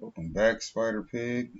Welcome back, Spider Pig.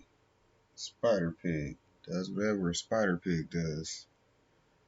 Spider Pig does whatever a Spider Pig does.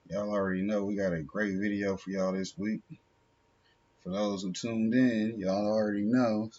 Y'all already know we got a great video for y'all this week. For those who tuned in, y'all already know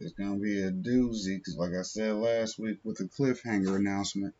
it's gonna be a doozy. Cause like I said last week with the cliffhanger announcement,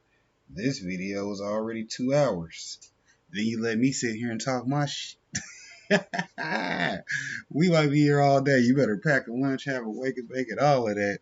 this video is already 2 hours. Then you let me sit here and talk my shit. We might be here all day. You better pack a lunch, have a wake and bake it, all of that.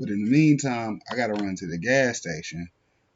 But in the meantime, I gotta run to the gas station.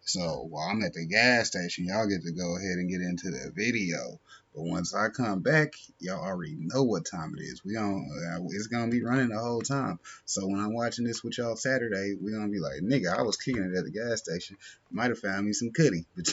So while I'm at the gas station, y'all get to go ahead and get into the video. But once I come back, y'all already know what time it is. It's gonna be running the whole time. So when I'm watching this with y'all Saturday, we're gonna be like, nigga, I was kicking it at the gas station. Might have found me some cutty, but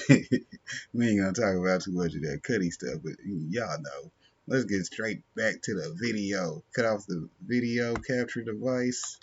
we ain't gonna talk about too much of that cutty stuff. But y'all know. Let's get straight back to the video. Cut off the video capture device.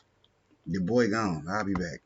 Your boy gone. I'll be back.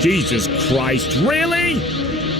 Jesus Christ, really?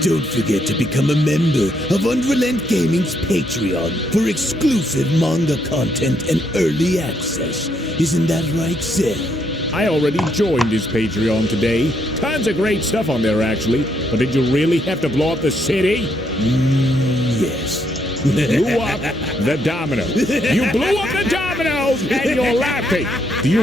Don't forget to become a member of Unrelent Gaming's Patreon for exclusive manga content and early access. Isn't that right, Seth? I already joined his Patreon today. Tons of great stuff on there, actually. But did you really have to blow up the city? Yes. Blew up the domino. You blew up the dominoes and you're laughing. Do you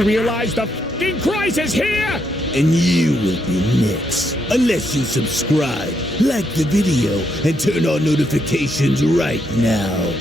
realize the f***ing crisis here? And you will be next, unless you subscribe, like the video, and turn on notifications right now.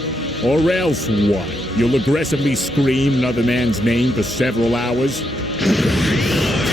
Or else what? You'll aggressively scream another man's name for several hours?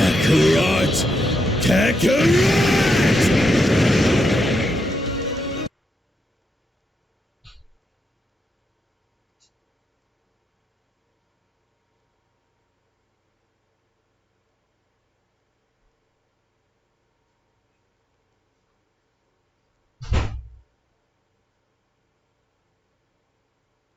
Kakarot! Kakarot!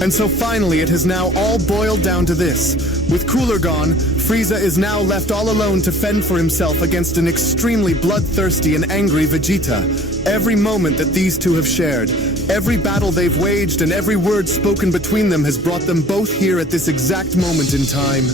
And so finally it has now all boiled down to this. With Cooler gone, Freesia is now left all alone to fend for himself against an extremely bloodthirsty and angry Vegeta. Every moment that these two have shared, every battle they've waged, and every word spoken between them has brought them both here at this exact moment in time.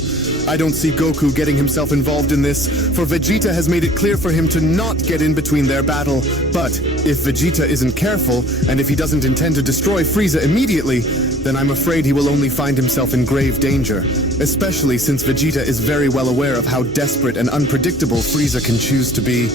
I don't see Goku getting himself involved in this, for Vegeta has made it clear for him to not get in between their battle. But if Vegeta isn't careful, and if he doesn't intend to destroy Freesia immediately, then I'm afraid he will only find himself in grave danger, especially since Vegeta is very well aware of how desperate and unpredictable Freesia can choose to be.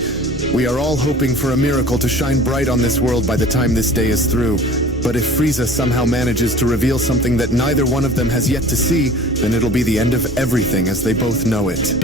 We are all hoping for a miracle to shine bright on this world by the time this day is through. But if Freesia somehow manages to reveal something that neither one of them has yet to see, then it'll be the end of everything as they both know it.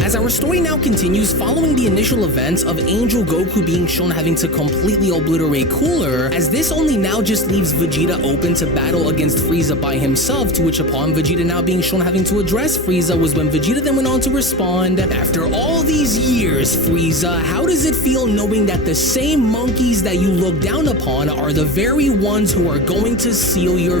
As our story now continues, following the initial events of Angel Goku being shown having to completely obliterate Cooler, as this only now just leaves Vegeta open to battle against Frieza by himself, to which upon Vegeta now being shown having to address Frieza was when Vegeta then went on to respond, "After all these years, Frieza, how does it feel knowing that the same monkeys that you look down upon are the very ones who are going to seal your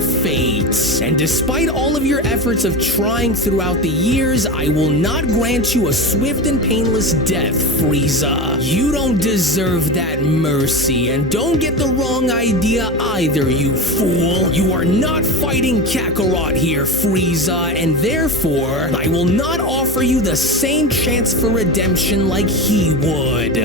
fates? And despite all of your efforts of trying throughout the years, I will not grant you a swift and painless death, Frieza. You don't deserve that mercy, and don't get the wrong idea either, you fool. You are not fighting Kakarot here, Frieza, and therefore, I will not offer you the same chance for redemption like he would.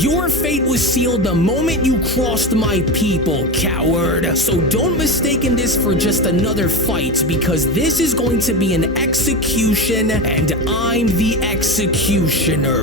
Your fate was sealed the moment you crossed my people, coward. So don't mistake this for just another fight, because this is going to be an execution, and I'm the executioner,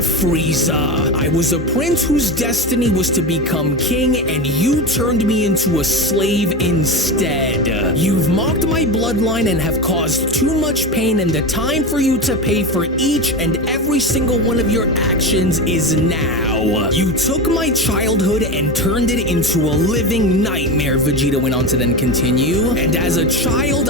Frieza. I was a prince whose destiny was to become king, and you turned me into a slave instead. You've mocked my bloodline and have caused too much pain, and the time for you to pay for each and every single one of your actions is now. You took my childhood and turned it into a living nightmare, Vegeta went on to then continue. And as a child,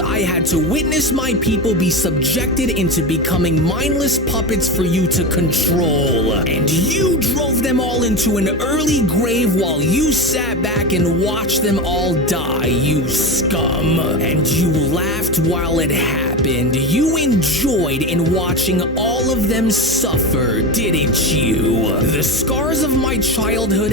I had to witness my people be subjected into becoming mindless puppets for you to control. And you drove them all into an early grave while you sat back and watched them all die, you scum. And you laughed while it happened. You enjoyed in watching all of them suffer, didn't you? The scars of my childhood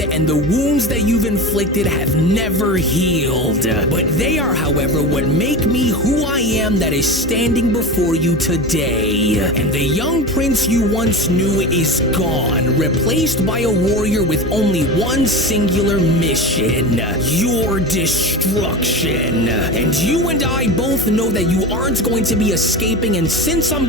and the wounds that you've inflicted have never healed. But they are, however, what make me who I am that is standing before you today. And the young prince you once knew is gone, replaced by a warrior with only one singular mission: your destruction. And you and I both know that you aren't going to be escaping, and since I'm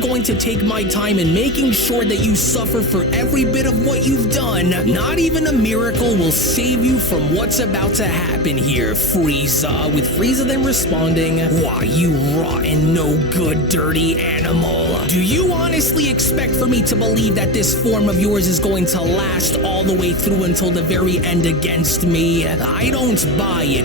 going to take my time in making sure that you suffer for every bit of what you've done, not even a miracle will save you from what's about to happen here, Freesia. With Freesia then responding, "Why, you rotten, no good, dirty animal. Do you honestly expect for me to believe that this form of yours is going to last all the way through until the very end against me? I don't buy it,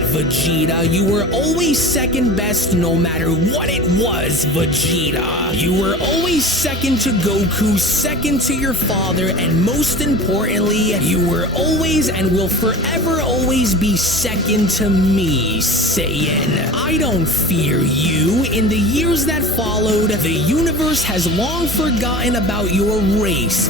Vegeta. You were always second best no matter what it was, Vegeta. You were always second to Goku, second to your father, and most importantly, you were always and will forever always be second to me, Saiyan. I don't fear you. In the years that followed, the universe has long forgotten about your race,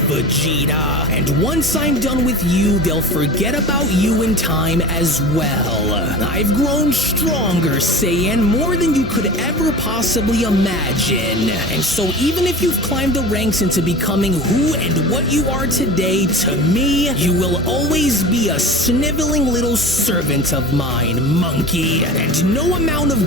Vegeta. And once I'm done with you, they'll forget about you in time as well. I've grown stronger, Saiyan, more than you could ever possibly imagine. And so even if you've climbed the ranks into becoming who and what you are today, to me, you will always be a sniveling little servant of mine, monkey. And no amount of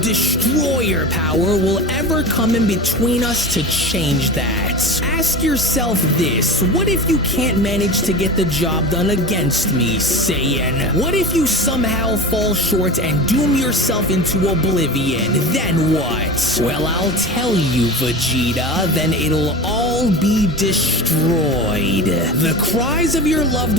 destroyer power will ever come in between us to change that. Ask yourself this: what if you can't manage to get the job done against me, Saiyan? What if you somehow fall short and doom yourself into oblivion? Then what? Well, I'll tell you, Vegeta, then it'll all be destroyed. The cries of your loved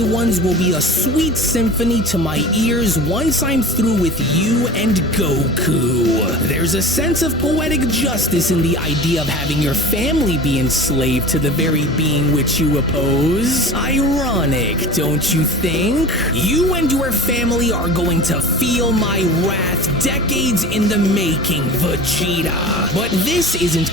ones will be a sweet symphony to my ears once I'm through with you and Goku. There's a sense of poetic justice in the idea of having your family be enslaved to the very being which you oppose. Ironic, don't you think? You and your family are going to feel my wrath decades in the making, Vegeta. But this isn't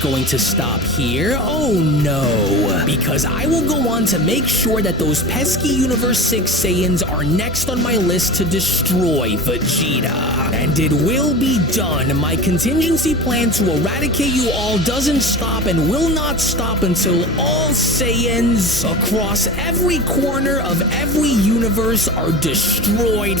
going to stop here. Oh no. Because I will go on to make sure that those pesky Universe 6 Saiyans are next on my list to destroy Vegeta. And it will be done. My contingency plan to eradicate you all doesn't stop and will not stop until all Saiyans across every corner of every universe are destroyed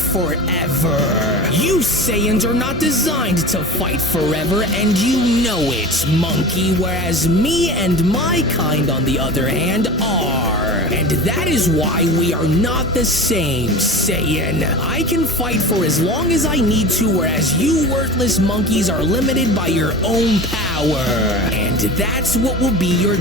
forever. You Saiyans are not designed to fight forever, and you know it, monkey, whereas me and my kind, on the other hand, are. And that is why we are not the same, Saiyan. I can fight for as long as I need to, whereas you worthless monkeys are limited by your own power. And that's what will be your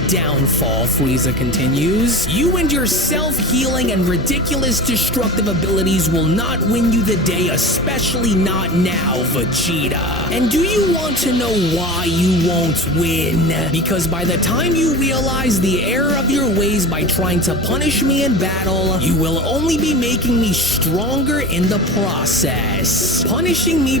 downfall, Frieza continues. You and your self-healing and ridiculous destructive abilities will not win you the day, especially not now, Vegeta. And do you want to know why you won't win? Because by the time you realize the error of your ways by trying to punish me in battle, you will only be making me stronger in the process. Punishing me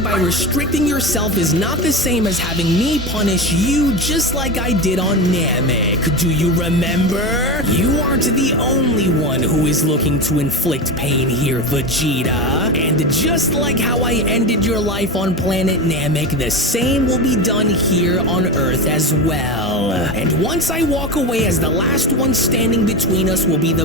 by restricting yourself is not the same as having me punish you, just like I did on Namek. Do you remember? You aren't the only one who is looking to inflict pain here, Vegeta. And just like how I ended your life on planet Namek, the same will be done here on Earth as well. well. And once I walk away as the last one standing between us will be the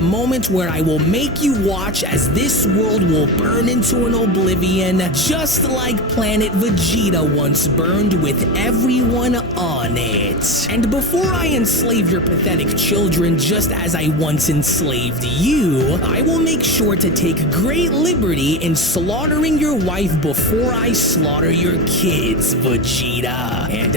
moment where I will make you watch as this world will burn into an oblivion, just like planet Vegeta once burned with everyone on it. And before I enslave your pathetic children just as I once enslaved you, I will make sure to take great liberty in slaughtering your wife before I slaughter your kids, Vegeta. And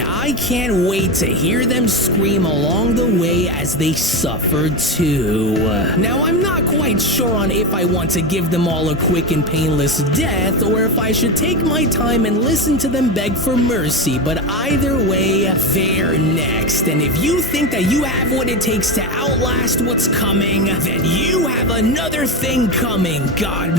I can't wait to hear them scream along the way as they suffer too. Now, I'm not quite sure on if I want to give them all a quick and painless death, or if I should take my time and listen to them beg for mercy, but either way, they're next. And if you think that you have what it takes to outlast what's coming, then you have another thing coming, God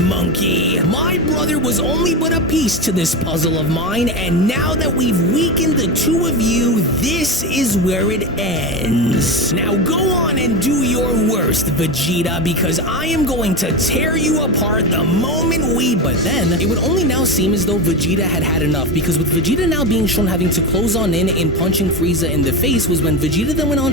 Monkey. My brother was only but a piece to this puzzle of mine, and now that we've weakened the two of you, this is where it ends. Now go on and do your worst, Vegeta, because I am going to tear you apart the moment But then, it would only now seem as though Vegeta had had enough, because with Vegeta now being shown having to close on in and punching Frieza in the face was when Vegeta then went on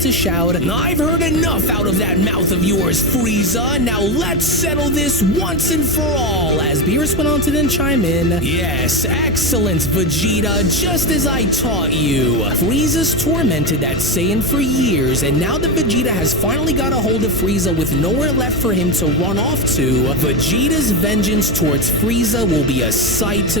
to shout, "I've heard enough out of that mouth of yours, Frieza. Now let's settle this once and for all," as Beerus went on to then chime in, "Yes, excellent, Vegeta, just as I taught you." Frieza's tormented that Saiyan for years, and now that Vegeta has finally got a hold of Frieza with nowhere left for him to run off to, Vegeta's vengeance towards Frieza will be a sight to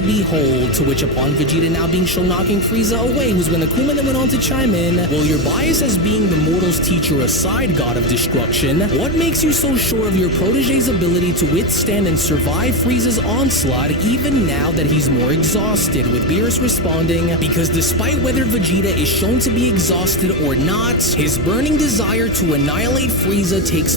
behold, to which upon Vegeta now being shown knocking Frieza away was when Akuma then went on to chime in, "Well, your bias as being the mortal's teacher aside, God of Destruction, what makes you so sure of your protege's ability to withstand and survive Frieza's onslaught even now that he's more exhausted?" With Beerus responding, "Because despite whether Vegeta is shown to be exhausted or not, his burning desire to annihilate Frieza takes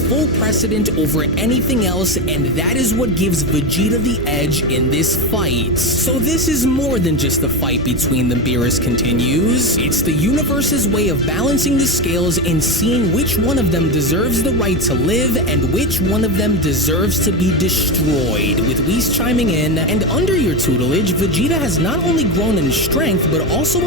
full precedent over anything else, and that is what gives Vegeta the edge in this fight. So this is more than just a fight between them," Beerus continues. "It's the universe's way of balancing the scales in seeing which one of them deserves the right to live and which one of them deserves to be destroyed." With Whis chiming in, "And under your tutelage, Vegeta has not only grown in strength, but also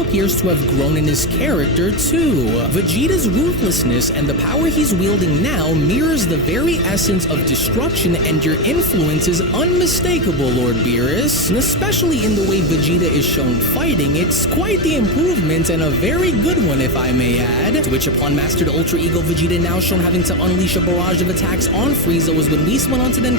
appears to have grown in his character too. Vegeta's ruthlessness and the power he's wielding now mirrors the very essence of destruction, and your influence is unmistakable, Lord Beerus. And especially in the way Vegeta is shown fighting, it's quite the improvement, and a very good one, if I may add." To which upon Mastered Ultra Ego Vegeta now shown having to unleash a barrage of attacks on Frieza was when Whis went on to then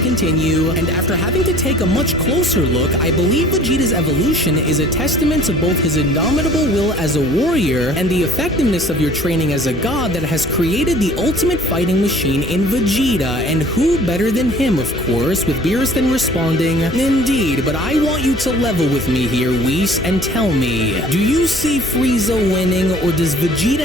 continue, "And after having to take a much closer look, I believe Vegeta's evolution is a testament to both his indomitable will as a warrior and the effectiveness of your training as a god that has created the ultimate fighting machine in Vegeta, and who better than him, of course," with Beerus then responding, "Indeed, but I want you to level with me here, Whis, and tell me, do you see Frieza winning, or does Vegeta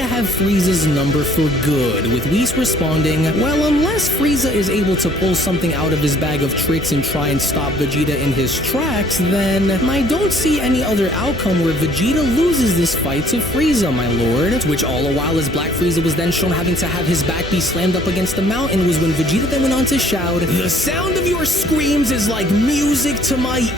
have Frieza's number for good?" With Whis responding, "Well, unless Frieza is able to pull something out of his bag of tricks and try and stop Vegeta in his tracks, then I don't see any other outcome where Vegeta loses this fight to Frieza, my lord." To which all the while as Black Frieza was then shown having to have his back be slammed up against the mountain was when Vegeta then went on to shout, "The sound of your screams is like music to my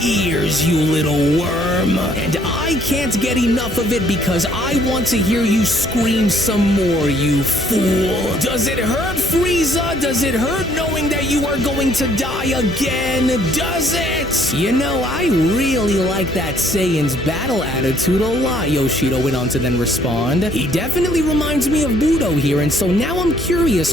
ears, you little worm. And I can't get enough of it because I want to hear you scream some more, you fool. Does it hurt, Frieza? Does it hurt knowing that you are going to die again? Does it?" "You know, I really like that Saiyan's battle attitude a lot," Yoshida went on to then respond. "He definitely reminds me of Budo here, and so now I'm curious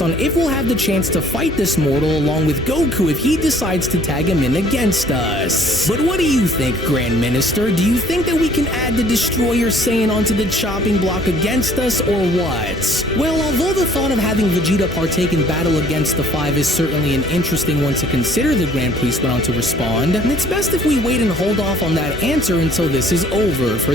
on if we'll have the chance to fight this mortal along with Goku if he decides to tag him in against us. But what do you think, Grand Minister? Do you think that we can add the Destroyer Saiyan onto the chopping block against us, or what?" Well, although the thought of having Vegeta partake in battle against the Five is certainly an interesting one to consider, the Grand Priest went on to respond, "And it's best if we wait and hold off on that answer until this is over, for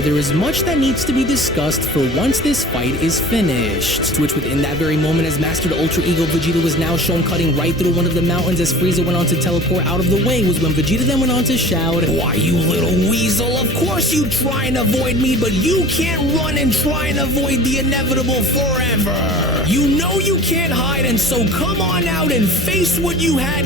there is much that needs to be discussed for once this fight is finished." To which within that very moment, as Mastered Ultra Ego Vegeta was now shown cutting right through one of the mountains as Frieza went on to teleport out of the way was when Vegeta then went on to shout, "Why, you little weasel, of course you try and avoid me, but you can't run and try and avoid the inevitable forever. You know you can't hide, and so come on out and face what you had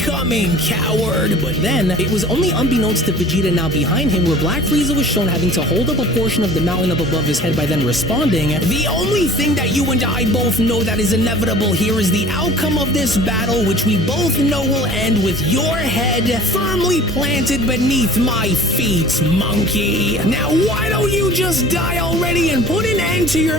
coming, coward." But then, it was only unbeknownst to Vegeta now behind him where Black Frieza was shown having to hold up a portion of the mountain up above his head by then responding, "The only thing that you and I both know that is inevitable here is the outcome of this battle, which we both know will end with your head firmly planted beneath my feet, monkey. Now why don't you just die already and put an end to your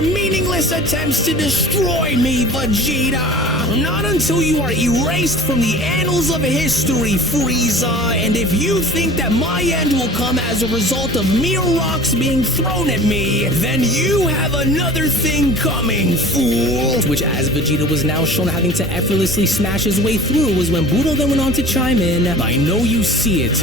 meaningless attempts to destroy me, Vegeta? Not until you are erased from the annals of history, Frieza, and if you think that my end will come as a result of mere rocks being thrown at me, then you have another thing coming, fool." To which, as Vegeta was now shown having to effortlessly smash his way through, was when Budo then went on to chime in, "I know you see it,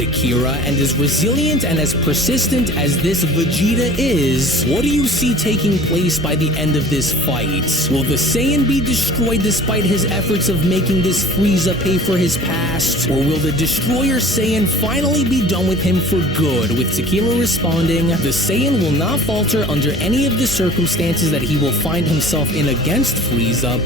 Akira, and as resilient and as persistent as this Vegeta is, what do you see taking place by the end of this fight? Will the Saiyan be destroyed despite his efforts of making this Frieza pay for his past? Or will the Destroyer Saiyan finally be done with him for good?" With Takira responding, "The Saiyan will not falter under any of the circumstances that he will find himself in against Frieza,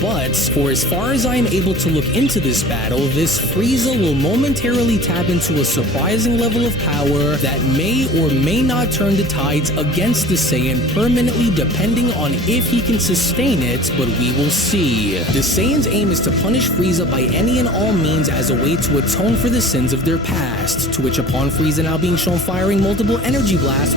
but for as far as I am able to look into this battle, this Frieza will momentarily tap into a surprising level of power that may or may not turn the tides against the Saiyan permanently depending on if he can sustain it, but we will see. The Saiyan's aim is to punish Frieza by any and all means as a way to atone for the sins of their past." To which, upon Frieza now being shown firing multiple energy blasts,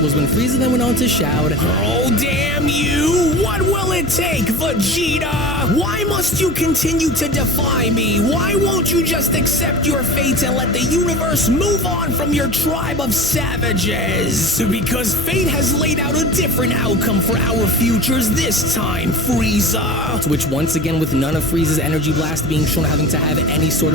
was when Frieza then went on to shout, "Oh damn you! What will it take, Vegeta? Why must you continue to defy me? Why won't you just accept your fate and let the universe move on from your tribe of savages? Because fate has laid out a different outcome for our futures this time, Frieza." To which, once again, with none of Frieza's energy blast being shown having to have any sort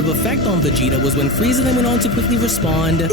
of effect on Vegeta, was when Frieza then went on to quickly respond,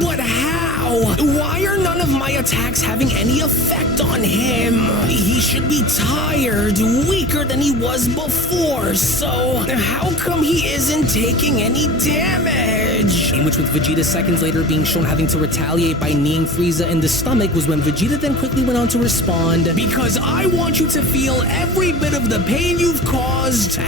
But how? Why are none of my attacks having any effect on him? He should be tired, weaker than he was before, so how come he isn't taking any damage?" In which, with Vegeta seconds later being shown having to retaliate by kneeing Frieza in the stomach, was when Vegeta then quickly went on to respond, "Because I want you to feel every bit of the pain you've caused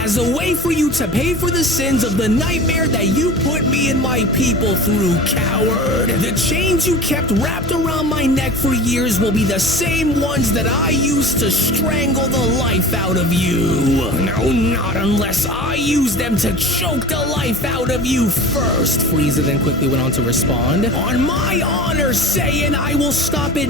as a way for you to pay for the sins of the nightmare that you put me and my people through, coward. The chains you kept wrapped around my neck for years will be the same ones that I used to strangle the life out of you. No, not unless I use them to choke the life out of you first." Frieza then quickly went on to respond, "On my honor, Saiyan, I will stop at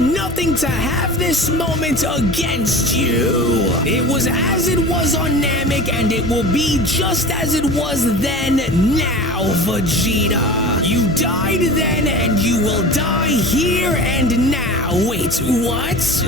nothing to have this moment against you. It was as it was on Namek, and it will be just as it was then now, Vegeta. You died then, and you will die here and now. Wait, what?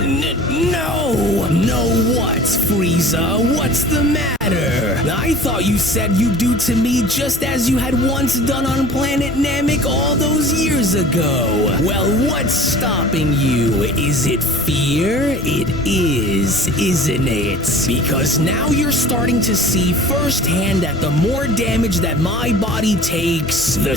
No. No what, Frieza? What's the matter? I thought you said you'd do to me just as you had once done on planet Namek all those years ago. Well, what's stopping you? Is it fear? It is, isn't it? Because now you're starting to see firsthand that the more damage that my body takes, the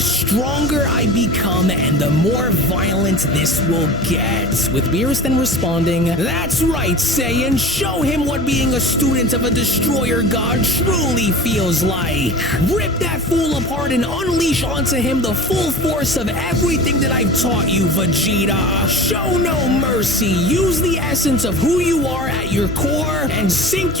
stronger I become and the more violent this will get." With Beerus then responding, "That's right, Saiyan. Show him what being a student of a destroyer god truly feels like. Rip that fool apart and unleash onto him the full force of everything that I've taught you, Vegeta. Show no mercy. Use the essence of who you are at your core and sink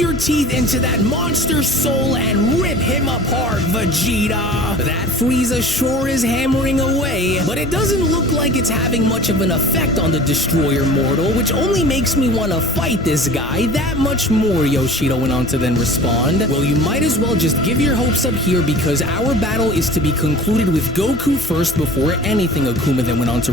your teeth into that monster's soul and rip him apart, Vegeta." That Frieza sure is hammering away, but it doesn't look like it's having much of an effect on the Destroyer mortal, which only makes me want to fight this guy that much more, Yoshida went on to then respond. "Well, you might as well just give your hopes up here because our battle is to be concluded with Goku first before anything, Akuma then went on to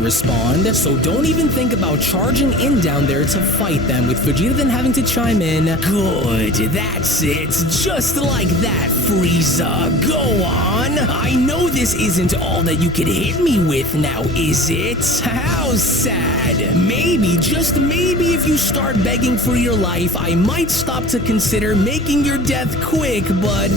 respond. So don't even think about charging in down there to fight them, with Vegeta then having to chime in. Good, that's it. Just like that, Frieza. Go on. I know this isn't all that you could hit me with now, is it? How sad. Maybe, just maybe, if you start begging for your life, I might stop to consider making your death quick, but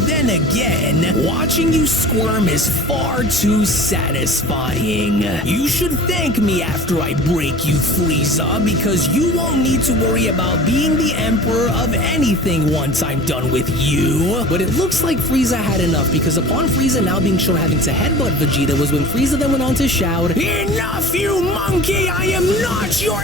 then again, watching you squirm is far too satisfying. You should thank me after I break you, Frieza, because you won't need to worry about being the emperor of anything once I'm done with you. But it looks like Frieza had enough, because upon Frieza now being shown having to headbutt Vegeta was when Frieza then went on to shout, "Enough, you monkey! I am not your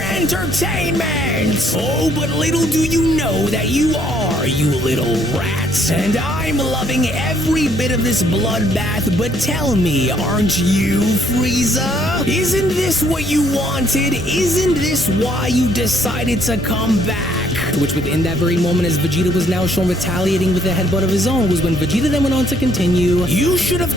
entertainment! Oh, but little do you know that you are, you little rats, and I'm loving every bit of this bloodbath, but tell me, aren't you, Frieza? Isn't this what you wanted? Isn't this why you decided to come back?" To which within that very moment, as Vegeta was now shown retaliating with a headbutt of his own, was when Vegeta then went on to continue, "You should have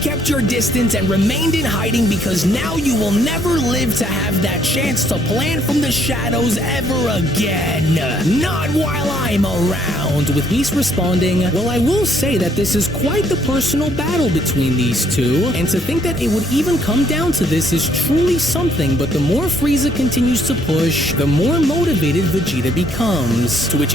kept your distance and remained in hiding, because now you will never live to have that chance to plan from the shadows ever again. Not while I'm around." With Whis responding, "Well, I will say that this is quite the personal battle between these two, and to think that it would even come down to this is truly something, but the more Frieza continues to push, the more motivated Vegeta becomes." To which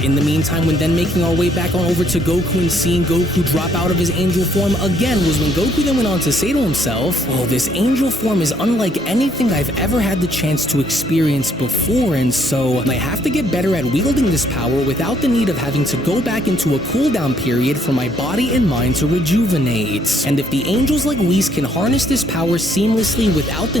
in the meantime, when then making our way back on over to Goku and seeing Goku drop out of his angel form again, was when Goku then went on to say to himself, "Oh, this angel form is unlike anything I've ever had the chance to experience before, and so I have to get better at wielding this power without the need of having to go back into a cooldown period for my body and mind to rejuvenate. And if the angels like Whis can harness this power seamlessly without the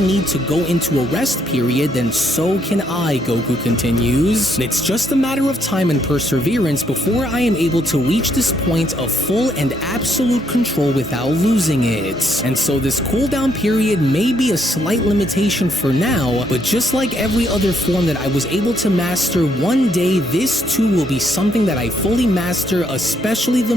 need to go into a rest period, then so can I," Goku continues. "It's just a matter of time and perseverance before I am able to reach this point of full and absolute control without losing it. And so this cooldown period may be a slight limitation for now, but just like every other form that I was able to master, one day this too will be something that I fully master, especially the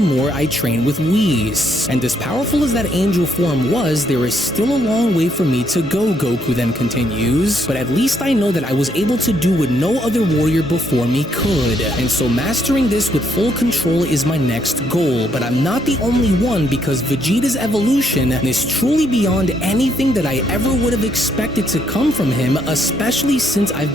more I train with Whis. And as powerful as that angel form was, there is still a long way for me to go," Goku then continues. "But at least I know that I was able to do what no other warrior before me could. And so mastering this with full control is my next goal, but I'm not the only one, because Vegeta's evolution is truly beyond anything that I ever would have expected to come from him, especially since I've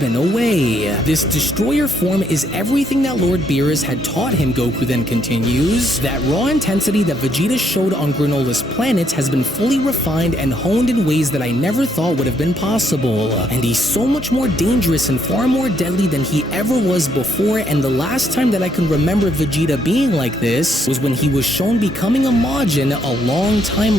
been away. This destroyer form is everything that Lord Beerus had taught him," Goku then continues. "That raw intensity that Vegeta showed on Granola's planets has been fully refined and honed in ways that I never thought would have been possible. And he's so much more dangerous and far more deadly than he ever was before, and the last time that I can remember Vegeta being like this was when he was shown becoming a Majin a long time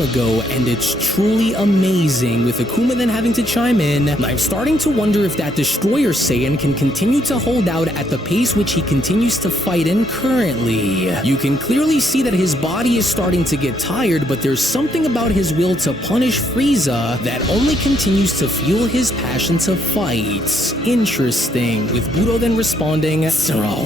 ago, and it's truly amazing," with Akuma then having to chime in, "I'm starting to wonder if that Destroyer Saiyan can continue to hold out at the pace which he continues to fight in currently. You can clearly see that his body is starting to get tired, but there's something about his will to punish Frieza that only continues to fuel his passion to fight. Interesting," with Budo then responding, "Oh,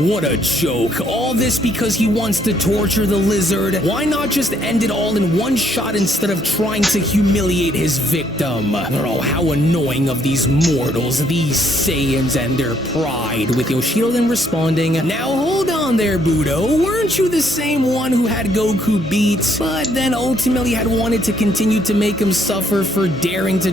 what a joke. All this because he wants to torture the lizard. Why not just end it all in one shot instead of trying to humiliate his victim? Oh, how annoying of these mortals, these Saiyans and their pride," with Yoshido then responding, "Now hold on there, Budo. Weren't you the same one who had Goku beat, but then ultimately had wanted to continue to make him suffer for daring to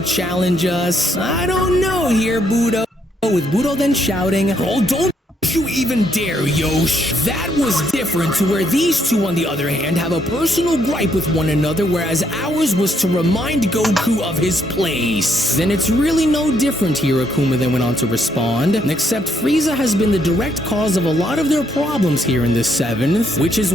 challenge us? I don't know here, Budo." With Budo then shouting, "Oh, don't you even dare, Yosh. That was different, to where these two, on the other hand, have a personal gripe with one another, whereas ours was to remind Goku of his place." "Then it's really no different here," Akuma then went on to respond, "except Frieza has been the direct cause of a lot of their problems here in the 7th, which is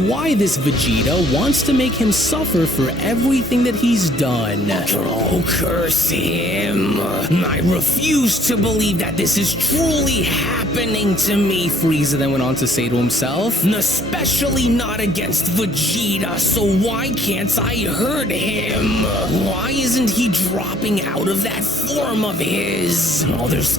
why this Vegeta wants to make him suffer for everything that he's done." "Oh, curse him. I refuse to believe that this is truly happening to me, Frieza. Frieza then went on to say to himself, especially not against Vegeta, so why can't I hurt him? Why isn't he dropping out of that form of his? Oh, there's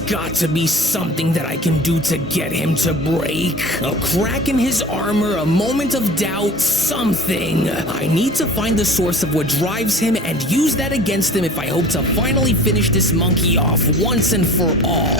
got to be something that I can do to get him to break. A crack in his armor, a moment of doubt, something. I need to find the source of what drives him and use that against him if I hope to finally finish this monkey off once and for all.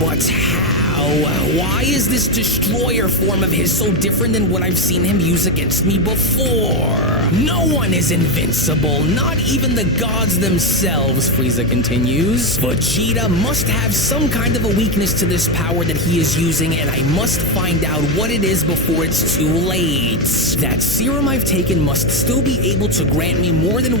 But how? Why is this destroyer form of his so different than what I've seen him use against me before? No one is invincible, not even the gods themselves, Frieza continues. Vegeta must have some kind of a weakness to this power that he is using, and I must find out what it is before it's too late. That serum I've taken must still be able to grant me more than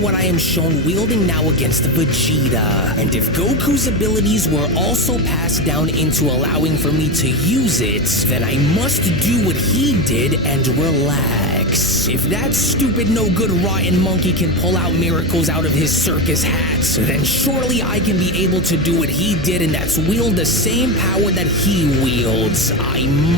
what I am shown wielding now against Vegeta. And if Goku's abilities were also passed down into allowing for me to use it, then I must do what he did and relax. If that stupid no-good rotten monkey can pull out miracles out of his circus hats, then surely I can be able to do what he did, and that's wield the same power that he wields. I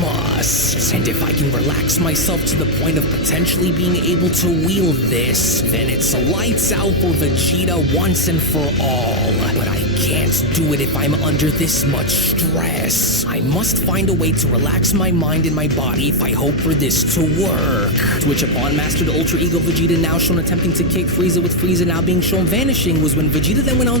must. And if I can relax myself to the point of potentially being able to wield this, then it's lights out for Vegeta once and for all. But I can't do it if I'm under this much stress. I must find a way to relax my mind and my body if I hope for this to work. To which upon mastered Ultra Ego Vegeta now shown attempting to kick Frieza with Frieza now being shown vanishing was when Vegeta then went on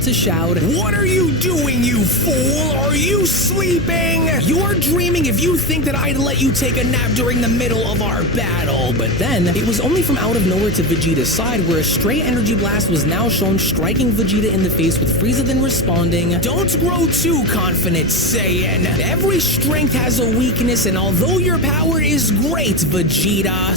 to shout, "What are you doing, you fool? Are you sleeping? You're dreaming if you think that I'd let you take a nap during the middle of our battle." But then, it was only from out of nowhere to Vegeta's side where a stray energy blast was now shown striking Vegeta in the face with Frieza then responding, "Don't grow too confident, Saiyan. Every strength has a weakness, and although your power is great, Vegeta,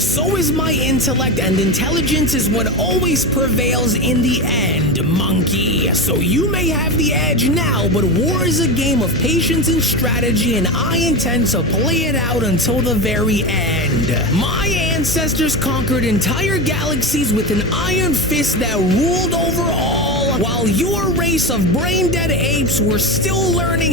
so is my intellect, and intelligence is what always prevails in the end, monkey. So you may have the edge now, but war is a game of patience and strategy, and I intend to play it out until the very end. My ancestors conquered entire galaxies with an iron fist that ruled over all, while your race of brain-dead apes were still learning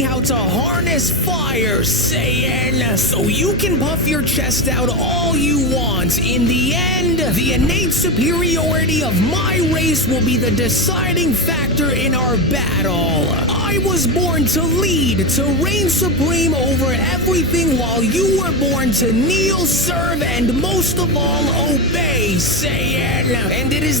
how to harness fire, Saiyan. So you can puff your chest out all you want. In the end, the innate superiority of my race will be the deciding factor in our battle. I was born to lead, to reign supreme over everything, while you were born to kneel, serve, and most of all, obey, Saiyan. And it is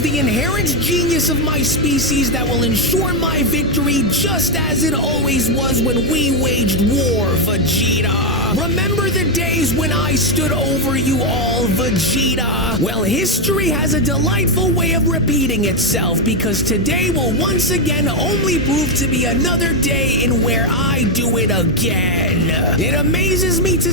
the inherent genius of my species that will ensure my victory, just as it always was when we waged war, Vegeta. Remember the days when I stood over you all, Vegeta? Well, history has a delightful way of repeating itself, because today will once again only prove to be another day in where I do it again. It amazes me to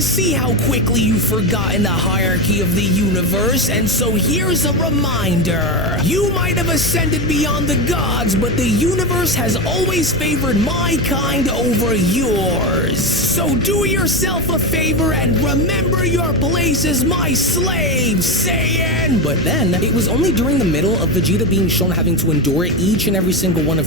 see how quickly you've forgotten the hierarchy of the universe, and so here's a reminder. You might have ascended beyond the gods, but the universe has always favored my kind over yours. So do yourself a favor and remember your place as my slave, Saiyan. But then, it was only during the middle of Vegeta being shown having to endure each and every single one of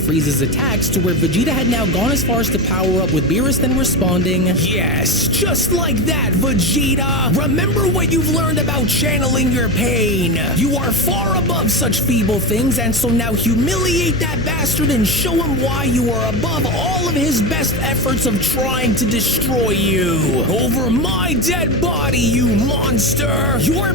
Frieza's attacks to where Vegeta had now gone as far as to power up with Beerus then responding, "Yes, just like that, Vegeta. Remember what you've learned about channeling your pain. You are far above such feeble things, and so now humiliate that bastard and show him why you are above all of his best efforts of trying to destroy you. Over my dead body, you monster. Your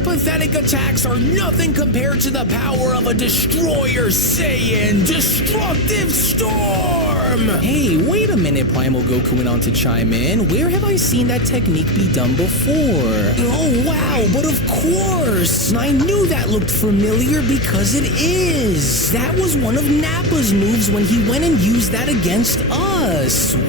pathetic attacks are nothing compared to the power of a destroyer, Saiyan. Destructive Storm." Hey, wait a minute, Primal Goku went on to chime in. Where have I seen that technique be done before? Oh, wow, but of course. I knew that looked familiar because it is. That was one of Nappa's moves when he went and used that against us.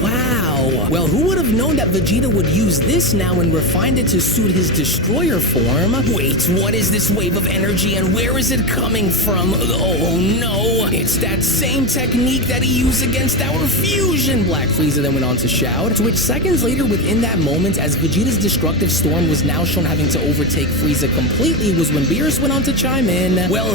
Wow. Well, who would have known that Vegeta would use this now and refined it to suit his destroyer form? Wait, what is this wave of energy and where is it coming from? Oh no, it's that same technique that he used against our power fusion, Black Frieza then went on to shout, to which seconds later within that moment, as Vegeta's destructive storm was now shown having to overtake Frieza completely, was when Beerus went on to chime in, well,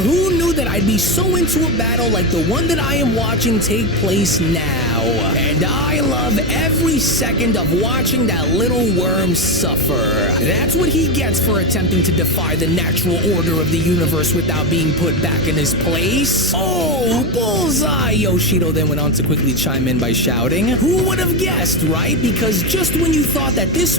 who knew that I'd be so into a battle like the one that I am watching take place now? And I love every second of watching that little worm suffer. That's what he gets for attempting to defy the natural order of the universe without being put back in his place. Oh, bullseye! Yoshido then went on to quickly chime in by shouting, who would have guessed, right? Because just when you thought that this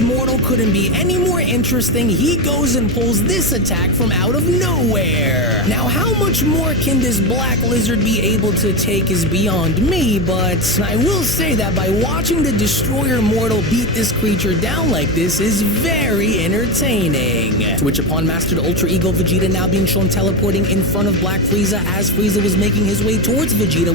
mortal couldn't be any more interesting, he goes and pulls this attack from out of nowhere. Now, how much more can this black lizard be able to take is beyond me, but I will say that by watching the Destroyer mortal beat this creature down like this is very entertaining. To which upon Mastered Ultra Ego Vegeta now being shown teleporting in front of Black Frieza as Frieza was making his way towards Vegeta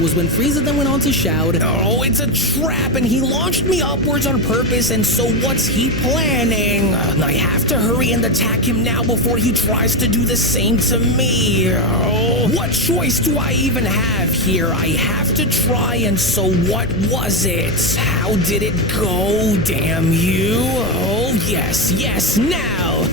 was when Frieza then went on to shout, oh, it's a trap and he launched me upwards on purpose, and so what's he planning? I have to hurry and attack him now before he tries to do the same to me. Oh, what choice do I even have here? I have to try, and so what was it? How did it go? Damn you. Oh, yes, now.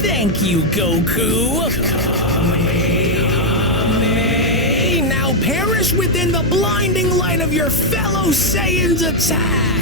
Thank you, Goku. Now perish within the blinding light of your fellow Saiyans' attack.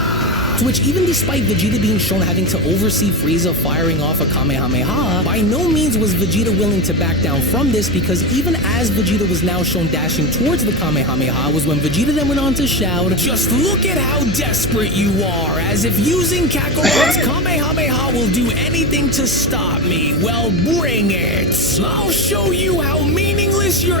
To which even despite Vegeta being shown having to oversee Frieza firing off a Kamehameha, by no means was Vegeta willing to back down from this, because even as Vegeta was now shown dashing towards the Kamehameha was when Vegeta then went on to shout, just look at how desperate you are, as if using Kakarot's Kamehameha will do anything to stop me. Well, bring it. I'll show you how meaningless your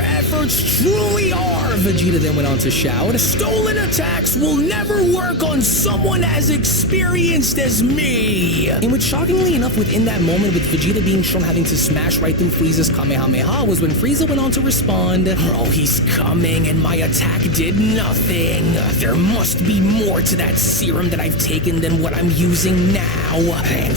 efforts truly are, Vegeta then went on to shout. Stolen attacks will never work on someone as experienced as me. In which, shockingly enough, within that moment with Vegeta being shown having to smash right through Frieza's Kamehameha was when Frieza went on to respond, oh, he's coming and my attack did nothing. There must be more to that serum that I've taken than what I'm using now, and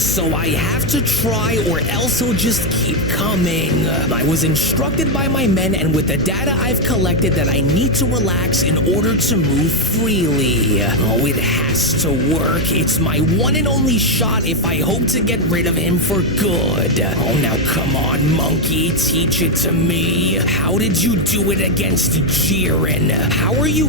so I have to try or else he'll just keep coming. I was instructed by my men and with the data I've collected that I need to relax in order to move freely. Oh, it has to work. It's my one and only shot if I hope to get rid of him for good. Oh, now come on, monkey, teach it to me. How did you do it against Jiren? How are you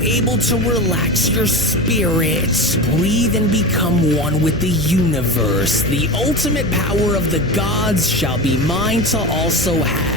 able to relax your spirits? Breathe and become one with the universe. The ultimate power of the gods shall be mine to also have.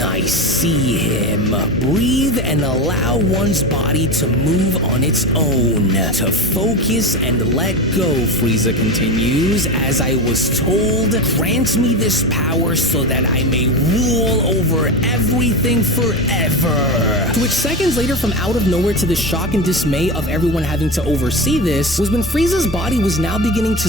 I see him. Breathe and allow one's body to move on its own. To focus and let go, Frieza continues. As I was told, grant me this power so that I may rule over everything forever. To which seconds later, from out of nowhere to the shock and dismay of everyone having to oversee this, was when Frieza's body was now beginning to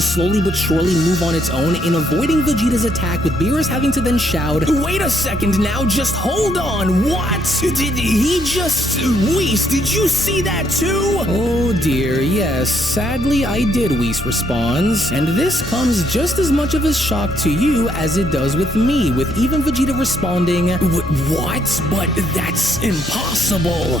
slowly but surely move on its own in avoiding Vegeta's attack, with Beerus having to then shout, wait a second now, just hold on, what? Did he just... Whis, did you see that too? Oh dear, yes, sadly I did, Whis responds, and this comes just as much of a shock to you as it does with me, with even Vegeta responding, what? But that's impossible.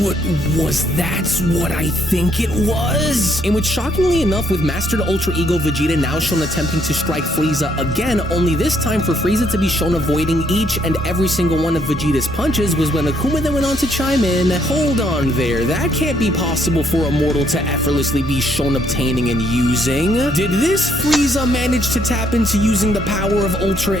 Was that what I think it was? In which, shockingly enough, with Mastered Ultra Ego Vegeta now shown attempting to strike Frieza again, only this time for Frieza to be shown avoiding each and every single one of Vegeta's punches, was when Akuma then went on to chime in, hold on there, that can't be possible for a mortal to effortlessly be shown obtaining and using. Did this Frieza manage to tap into using the power of Ultra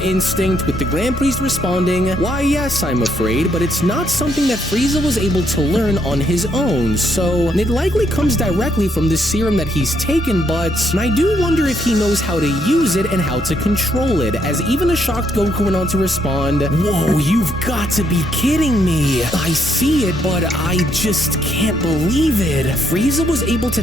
Instinct, with the Grand Priest responding, why yes, I'm afraid, but it's not something that Frieza was able to learn on his own, so it likely comes directly from the serum that he's taken, but I do wonder if he knows how to use it and how to control it, as even a shocked Goku went on to respond, whoa, you've got to be kidding me. I see it, but I just can't believe it. Frieza was able to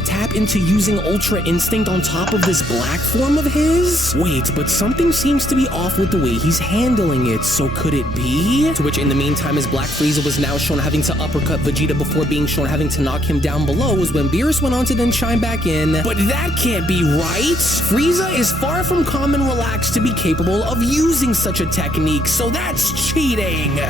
tap into using Ultra Instinct on top of this black form of his? Wait, but something seems to be off with the way he's handling it, so could it be? To which in the meantime, as Black Frieza was now shown having to uppercut Vegeta before being shown having to knock him down below, was when Beerus went on to then chime back in, but that can't be right. Frieza is far from calm and relaxed to be capable of using such a technique, so that's cheating. beating.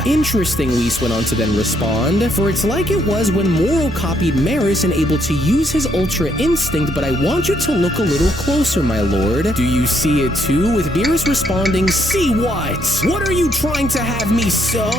Interesting, Whis went on to then respond, for it's like it was when Moro copied Maris and able to use his Ultra Instinct, but I want you to look a little closer, my lord. Do you see it too? With Beerus responding, see what? What are you trying to have me so?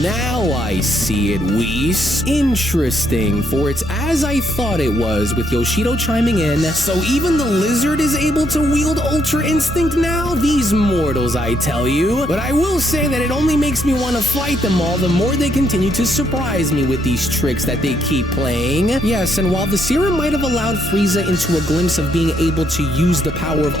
Now I see it, Whis. Interesting, for it's as I thought it was, with Yoshido chiming in, so even the lizard is able to wield Ultra Instinct now? These mortals, I tell you. But I will say that it only makes me want to fight them all the more they continue to surprise me with these tricks that they keep playing. Yes, and while the serum might have allowed Frieza into a glimpse of being able to use the power of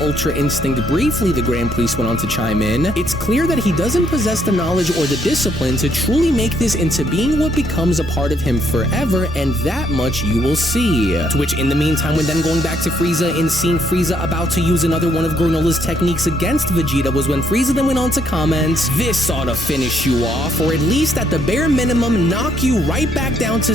Ultra Instinct briefly, the Grand Priest went on to chime in, it's clear that he doesn't possess the knowledge or the discipline to truly make this into being what becomes a part of him forever, and that much you will see. To which, in the meantime, when then going back to Frieza and seeing Frieza about to use another one of Granola's techniques against Vegeta was when Frieza then went on to comment, this ought to finish you off, or at least at the bare minimum knock you right back down to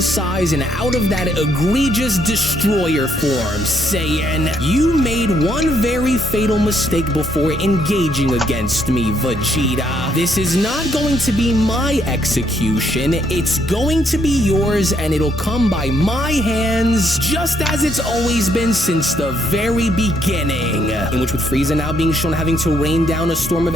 size and out of that egregious destroyer form, Saiyan. You made one very fatal mistake before engaging against me, Vegeta. This is not going to be my execution, it's going to be yours, and it'll come by my hands, just as it's always been since the very beginning. In which, with Frieza now being shown having to rain down a storm of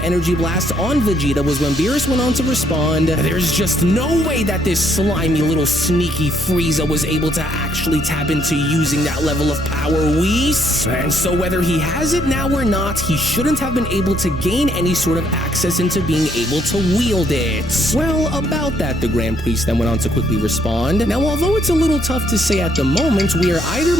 energy blasts on Vegeta, was when Beerus went on to respond, there's just no way that this slimy little sneaky Frieza was able to actually tap into using that level of power, Whis. And so whether he has it now or not, he shouldn't have been able to gain any sort of access into being able to wield it. Well, about that, the Grand Priest then went on to quickly respond. Now, although it's a little tough to say at the moment, we are either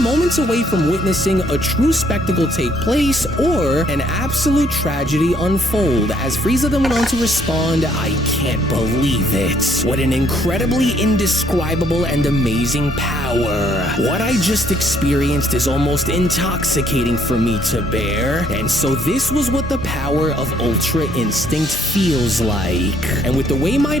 moments away from witnessing a true spectacle take place or an absolute tragedy unfold. As Frieza then went on to respond, I can't believe it. What an incredibly indescribable and amazing power. What I just experienced is almost intoxicating for me to bear. And so this was what the power of Ultra Instinct feels like. And with the way my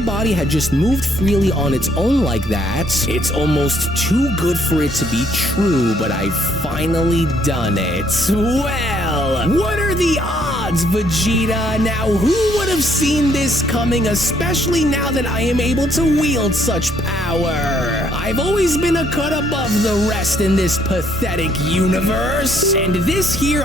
body had just moved freely on its own like that, it's almost too good for it to be true, but I've finally done it. Well, what are the odds, Vegeta? Now, who would have seen this coming, especially now that I am able to wield such power? I've always been a cut above the rest in this pathetic universe, and this here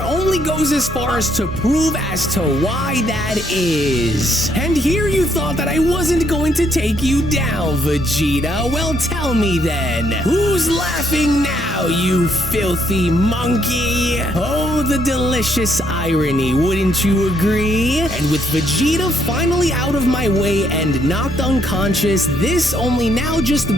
only goes as far as to prove as to why that is. And here you thought that I wasn't going to take you down, Vegeta. Well, tell me then, who's laughing now, you filthy monkey? Oh, the delicious irony, wouldn't you agree? And with Vegeta finally out of my way and knocked unconscious, this only now just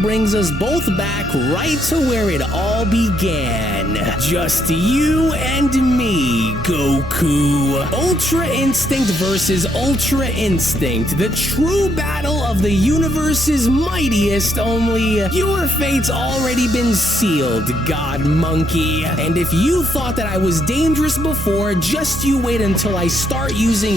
brings us both back right to where it all began. Just you and me, Goku. Ultra Instinct versus Ultra Instinct, the true battle of the universe's mightiest, only your fate's already been sealed, God Monkey. And if you thought that I was dangerous before, just you wait until I start using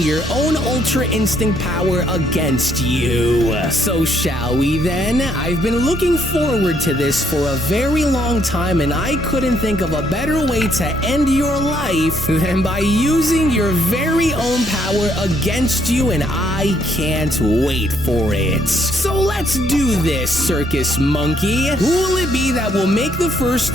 your own Ultra Instinct power against you. So shall we then? I've been looking forward to this for a very long time, and I couldn't think of a better way to end your life than by using your very own power against you, and I can't wait for it. So let's do this, circus monkey. Who will it be that will make the first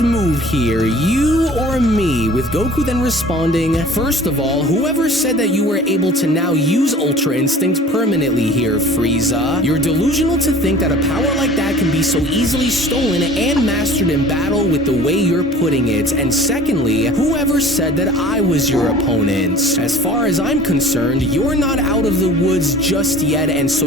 move here, you or me? With Goku then responding, first of all, whoever said that you were able to now use Ultra Instinct permanently here, Frieza? You're delusional to think that a power like that can be so easily stolen and mastered in battle with the way you're putting it. And secondly, whoever said that I was your opponent? As far as I'm concerned, you're not out of the woods just yet, and so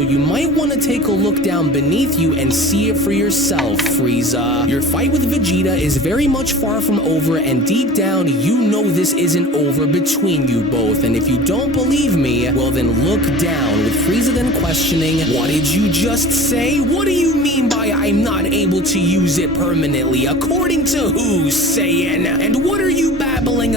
you might want to take a look down beneath you and see it for yourself, Frieza. Your fight with Vegeta is very much far from over, and deep down, you know this isn't over between you both. And if you don't believe me, well then look down, with Frieza then questioning, what did you just say? What do you mean by I'm not able to use it permanently? According to who, Saiyan? And what are you babbling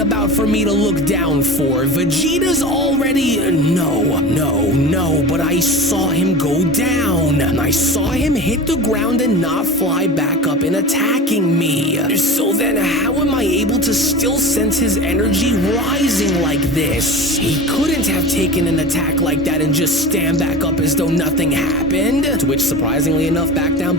about for me to look down for? Vegeta's already... No, but I saw him go down. I saw him hit the ground and not fly back up and attacking me. So then how am I able to still sense his energy rising like this? He couldn't have taken an attack like that and just stand back up as though nothing happened. To which, surprisingly enough, back down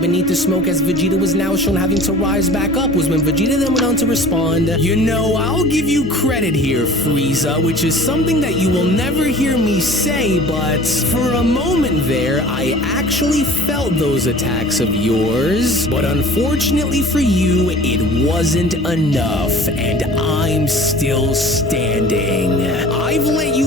beneath the smoke as Vegeta was now shown having to rise back up was when Vegeta then went on to respond, "You know, I'll give you credit here, Frieza, which is something that you will never hear me say, but for a moment there, I actually felt those attacks of yours. But unfortunately for you, it wasn't enough, and I'm still standing. I've let you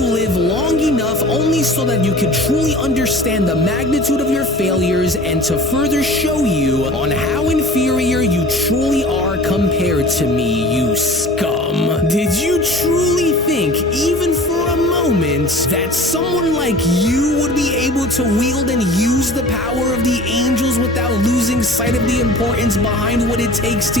live long enough only so that you could truly understand the magnitude of your failures and to further show you on how inferior you truly are compared to me, you scum. Did you truly think, even for a moment, that someone like you would be able to wield and use the power of the angels without losing sight of the importance behind what it takes to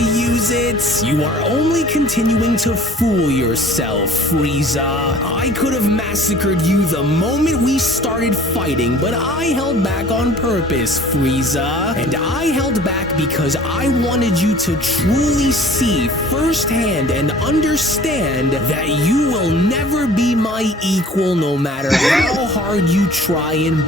use it? You are only continuing to fool yourself, Frieza. I could have massacred you the moment we started fighting, but I held back on purpose, Frieza. And I held back because I wanted you to truly see firsthand and understand that you will never be my equal no matter how hard you try and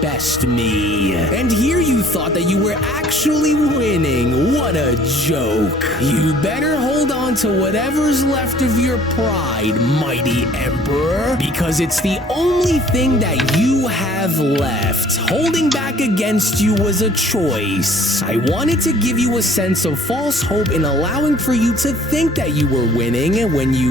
best me. And here you thought that you were actually winning. What a joke. You better hold on to whatever's left of your pride, mighty Emperor, because it's the only thing that you have left. Holding back against you was a choice. I wanted to give you a sense of false hope in allowing for you to think that you were winning when you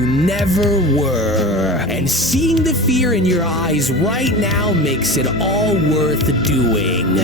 never were. And seeing the fear in your eyes right now makes it all worth doing.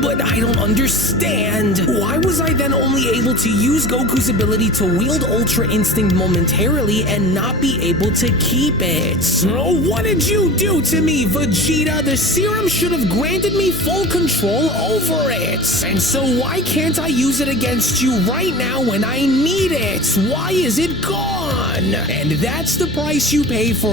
But I don't understand. Why was I then only able to use Goku's ability to wield Ultra Instinct momentarily and not be able to keep it? Oh, what did you do to me, Vegeta? The serum should have granted me full control over it. And so why can't I use it against you right now when I need it? Why is it gone? And that's the price you pay for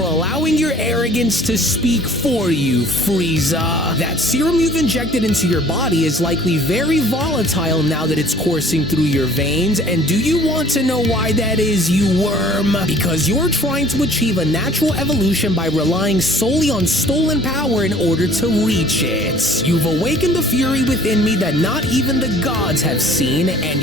allowing your arrogance to speak for you, Frieza. That serum you've injected into your body is likely very volatile now that it's coursing through your veins. And do you want to know why that is, you worm? Because you're trying to achieve a natural evolution by relying solely on stolen power in order to reach it. You've awakened the fury within me that not even the gods have seen, and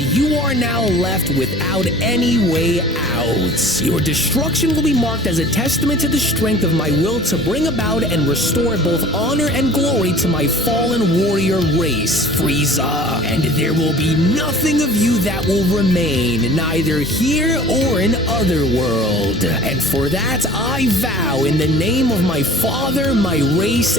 you are now left without any way out. Your destruction will be marked as a testament to the strength of my will to bring about and restore both honor and glory to my fallen warrior race, Frieza. And there will be nothing of you that will remain, neither here or in Otherworld. And for that, I vow in the name of my father, my race,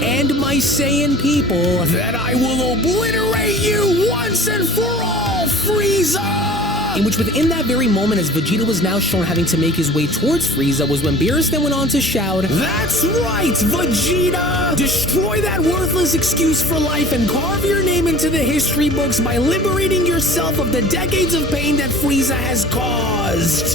and my Saiyan people that I will obliterate you once and for all, Frieza! In which within that very moment, as Vegeta was now shown having to make his way towards Frieza, was when Beerus then went on to shout, "That's right, Vegeta! Destroy that worthless excuse for life and carve your name into the history books by liberating yourself of the decades of pain that Frieza has caused.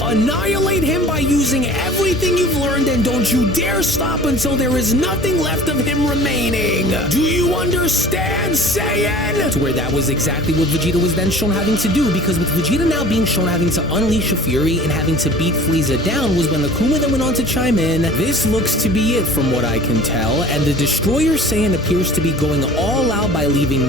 Annihilate him by using everything you've learned, and don't you dare stop until there is nothing left of him remaining. Do you understand, Saiyan?" To where that was exactly what Vegeta was then shown having to do, because with Vegeta now being shown having to unleash a fury and having to beat Frieza down was when Akuma then went on to chime in, "This looks to be it from what I can tell, and the Destroyer Saiyan appears to be going all out by leaving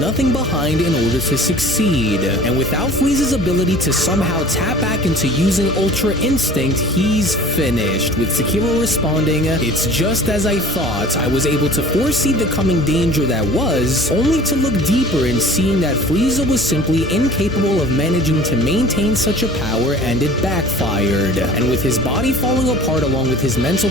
nothing behind in order to succeed. And without Frieza's ability to somehow tap back into using Ultra Instinct, he's finished." With Sekiro responding, "It's just as I thought. I was able to foresee the coming danger that was, only to look deeper and seeing that Frieza was simply incapable of managing to maintain such a power, and it backfired. And with his body falling apart along with his mental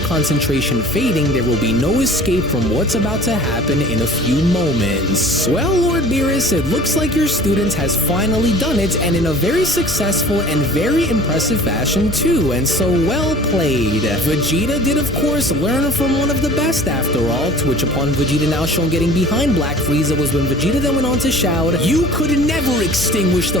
concentration fading, there will be no escape from what's about to happen in a few moments. Well, Lord Beerus, it looks like your student has finally done it, and in a very successful and very impressive fashion too, and so well played. Vegeta did of course learn from one of the best after all, to which upon Vegeta now shown getting behind Black Frieza was when Vegeta then went on to shout, "You could never extinguish the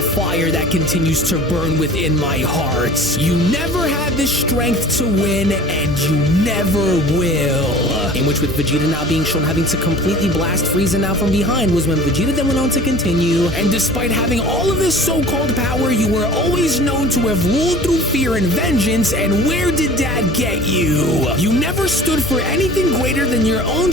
fire that continues to burn within my heart. You never had the strength to win, and you never will. In which, with Vegeta now being shown having to completely blast Frieza now from behind, was when Vegeta then went on to continue, and despite having all of this so-called power, you were always known to have ruled through fear and vengeance, and where did that get you? You never stood for anything greater than your own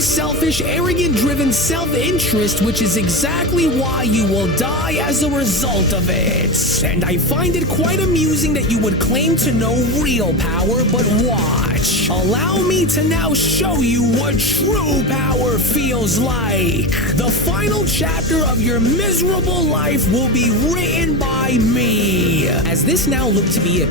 selfish, arrogant-driven self-interest, which is exactly why you will die as a result of it. And I find it quite amusing that you would claim to know real power, but watch. Allow me to now show you what true power feels like. The final chapter of your miserable life will be written by me. As this now looked to be it,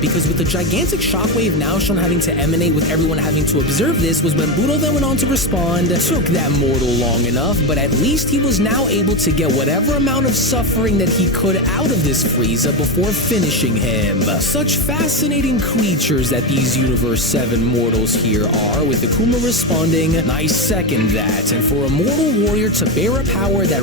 because with the gigantic shockwave now shown having to emanate with everyone having to observe this, was when Budo then went on to respond. Took that mortal long enough, but at least he was now able to get whatever amount of suffering that he could out of this Frieza before finishing him. Such fascinating creatures that these Universe 7 mortals here are, with Akuma responding, I second that, and for a mortal warrior to bear a power that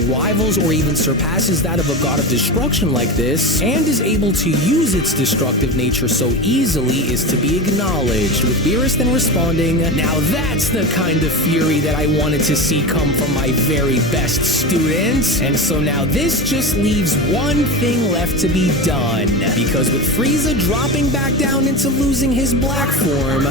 rivals or even surpasses that of a god of destruction like this, and is able to use its destructive nature so easily, is to be acknowledged, with Beerus then responding, now that's the kind of fury that I wanted to see come from my very best student. And so now this just leaves one thing left to be done, because with Frieza dropping back down into losing his black form,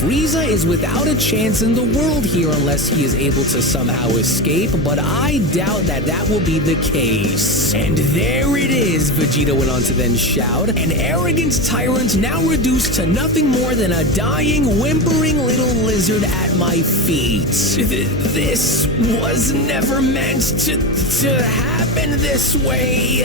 Frieza is without a chance in the world here unless he is able to somehow escape, but I doubt that that will be the case. And there it is, Vegeta went on to then shout, an arrogant tyrant now reduced to nothing more than a dying, whimpering little lizard at my feet. This was never meant to happen this way.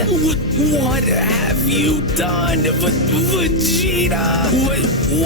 What have you done, Vegeta?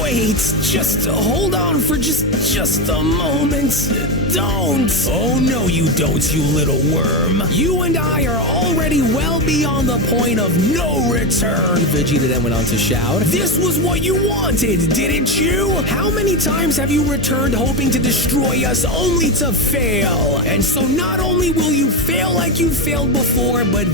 Wait, just hold on for just a moment. Don't. Oh no you don't, you little worm. You and I are already well beyond the point of no return, Vegeta then went on to shout. This was what you wanted, didn't you? How many times have you returned hoping to destroy us only to fail? And so not only will you fail like you failed before, but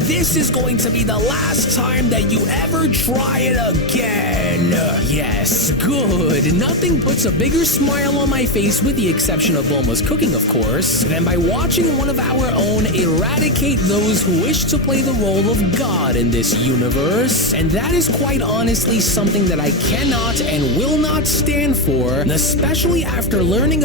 this is going to be the last time that you ever try it again. Yes, good. Nothing puts a bigger smile on my face, with the exception of Bulma's cooking, of course, than by watching one of our own eradicate those who wish to play the role of God in this universe. And that is quite honestly something that I cannot and will not stand for, especially after learning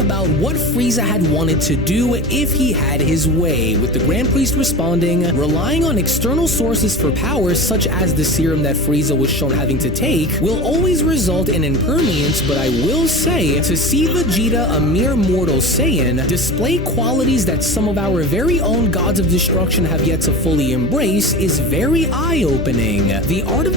about what Frieza had wanted to do if he had his way, with the Grand Priest responding, relying on external sources for power such as the serum that Frieza was shown having to take will always result in impermanence, but I will say, to see Vegeta, a mere mortal Saiyan, display qualities that some of our very own gods of destruction have yet to fully embrace is very eye-opening. The art of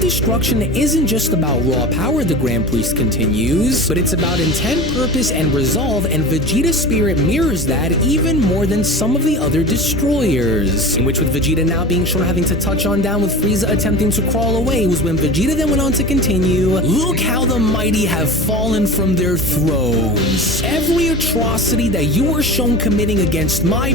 destruction isn't just about raw power, the Grand Priest continues, but it's about intent, purpose, and resolve, and Vegeta's spirit mirrors that even more than some of the other destroyers. In which, with Vegeta now being shown having to touch on down with Frieza attempting to crawl away, was when Vegeta then went on to continue, look how the mighty have fallen from their thrones. Every atrocity that you were shown committing against my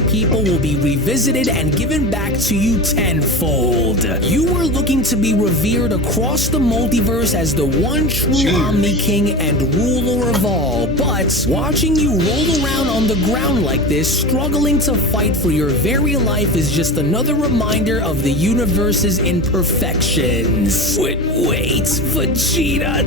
people will be revisited and given back to you tenfold. You were looking to be revered across the multiverse as the one true Omni King and ruler of all, but watching you roll around on the ground like this, struggling to fight for your very life, is just another reminder of the universe's imperfections. Wait, Vegeta,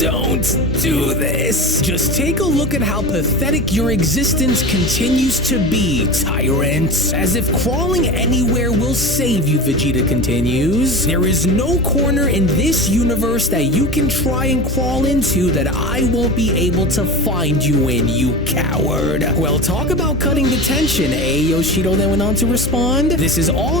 don't do this. Just take a look at how pathetic your existence continues to be, tyrant. As if crawling anywhere will save you, Vegeta continues. There is no corner in this universe that you can try and crawl into that I won't be able to find you in, you coward. Well, talk about cutting the tension, eh? Yoshido then went on to respond. This is all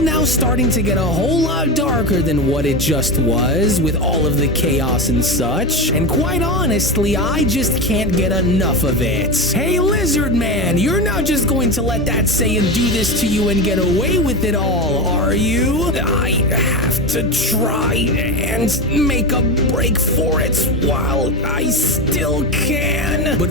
now starting to get a whole lot darker than what it just was, with all of the chaos boss and such, and quite honestly, I just can't get enough of it. Hey, Lizard Man, you're not just going to let that Saiyan do this to you and get away with it all, are you? I have to try and make a break for it while I still can. But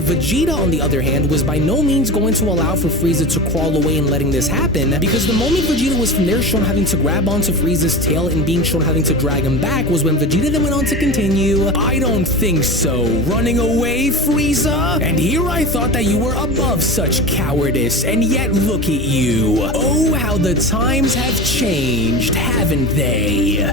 Vegeta, on the other hand, was by no means going to allow for Frieza to crawl away and letting this happen, because the moment Vegeta was from there shown having to grab onto Frieza's tail and being shown having to drag him back was when Vegeta then went on to continue, I don't think so. Running away, Frieza? And here I thought that you were above such cowardice, and yet look at you. Oh, how the times have changed, haven't they?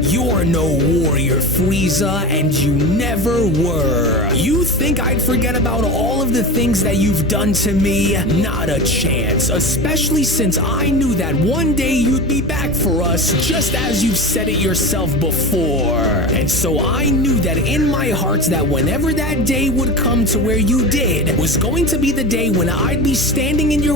You're no warrior, Frieza, and you never were. You think I'd forget about all of the things that you've done to me? Not a chance, especially since I knew that one day you'd be back for us, just as you've said it yourself before. And so I knew that in my heart that whenever that day would come to where you did, was going to be the day when I'd be standing in your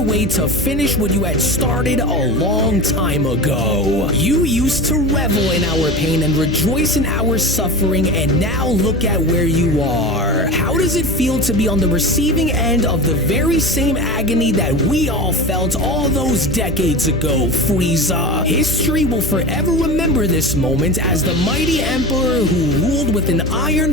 way to finish what you had started a long time ago. You used to revel in our pain and rejoice in our suffering, and now look at where you are. How does it feel to be on the receiving end of the very same agony that we all felt all those decades ago, Frieza? History will forever remember this moment as the mighty emperor who ruled with an iron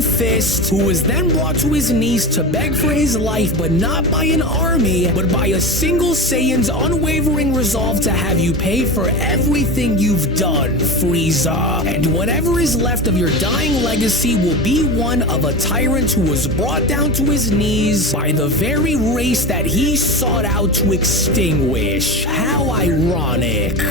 fist, who was then brought to his knees to beg for his life, but not by an army, but by a single Saiyan's unwavering resolve to have you pay for everything you've done, Frieza. And whatever is left of your dying legacy will be one of a tyrant who was brought down to his knees by the very race that he sought out to extinguish. How ironic.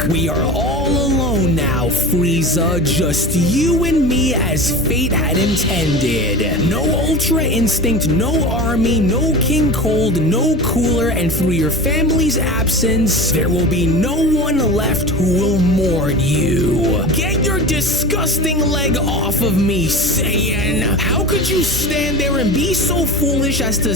We are all alone now, Frieza, just you and me as fate had intended. No Ultra Instinct, no army, no King Cold, no Cooler, and through your family's absence, there will be no one left who will mourn you. Get your disgusting leg off of me, Saiyan. How could you stand there and be so foolish as to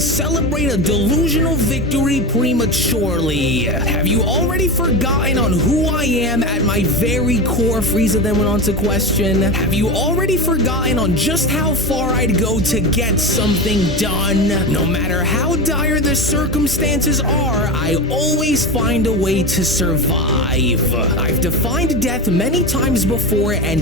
celebrate a delusional victory prematurely? Have you already forgotten on who I am at my very core, Frieza then went on to question. Have you already forgotten on just how far I'd go to get something done? No matter how dire the circumstances are, I always find a way to survive. I've defined death many times before, and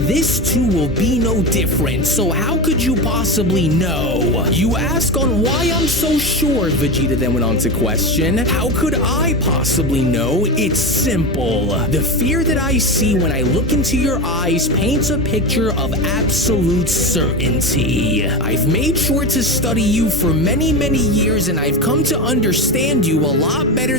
this too will be no different, so how could you possibly know? You ask on why I'm so sure, Vegeta then went on to question. How could I possibly know? It's simple. The fear that I see when I look into your eyes paints a picture of absolute certainty. I've made sure to study you for many, many years, and I've come to understand you a lot better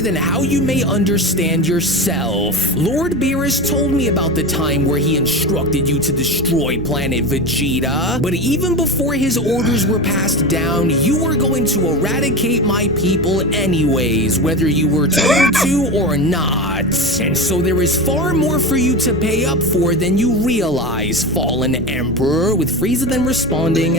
than how you may understand yourself. Lord Beerus told me about the time where he instructed you to destroy planet Vegeta, but even before his orders were passed down, you were going to eradicate my people anyways, whether you were told to or not. And so there is far more for you to pay up for than you realize, Fallen Emperor, with Frieza then responding,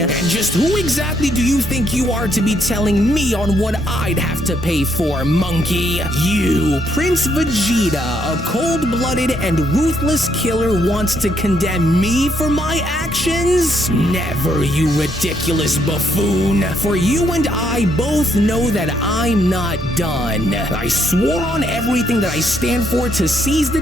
and just who exactly do you think you are to be telling me on what I'd have to pay for, monkey? You, Prince Vegeta, a cold-blooded and ruthless killer, wants to condemn me for my actions? Never, you ridiculous buffoon. For you and I both know that I'm not done. I swore on everything that I stand for to seize the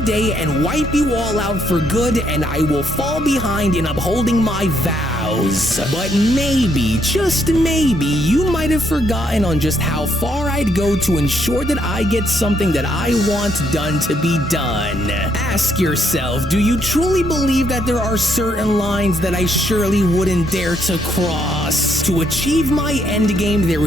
day and wipe you all out for good, and I will fall behind in upholding my vows. But maybe, just maybe, you might have forgotten on just how far I'd go to ensure that I get something that I want done to be done. Ask yourself, do you truly believe that there are certain lines that I surely wouldn't dare to cross? To achieve my endgame, there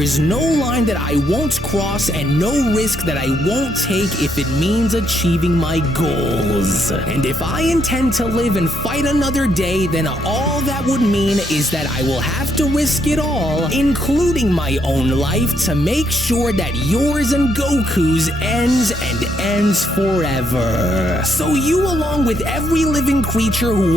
is no line that I won't cross and no risk that I won't take if it means achieving my goals. And if I intend to live and fight another day, then all that would mean is that I will have to risk it all, including my own life, to make sure that yours and Goku's ends forever. So you, along with every living creature who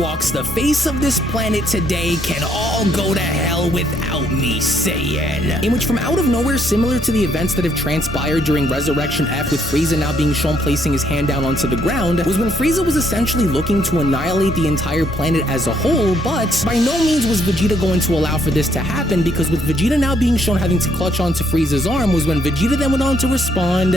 walks the face of this planet today, can all go to hell without me, Saiyan. In which, from out of nowhere, similar to the events that have transpired during Resurrection F, with Frieza now being shown placing his hand down onto the ground, was when Frieza was essentially looking to annihilate the entire planet as a whole, but by no means was Vegeta going to allow for this to happen, because with Vegeta now being shown having to clutch onto Frieza's arm was when Vegeta then went on to respond,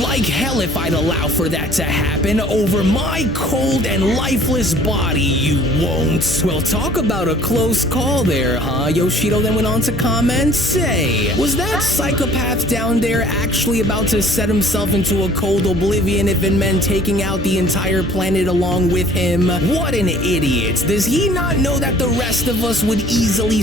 "Like hell if I'd allow for that to happen over my cold and lifeless body, you won't." Well, talk about a close call there, huh? Yoshido then went on to comment, "Say, was that psychopath down there actually about to set himself into a cold oblivion if it meant taking out the entire planet along with him? What an idiot. Does he not know that the rest of us would easily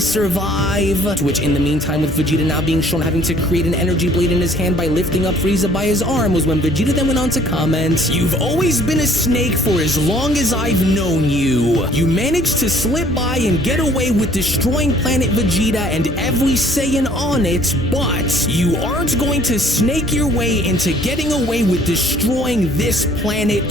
survive?" To which, in the meantime, with Vegeta now being shown having to create an energy blade in his hand by lifting up Frieza by his arm, was when Vegeta then went on to comment, "You've always been a snake for as long as I've known you. You managed to slip by and get away with destroying planet Vegeta and every Saiyan on it, but you aren't going to snake your way into getting away with destroying this planet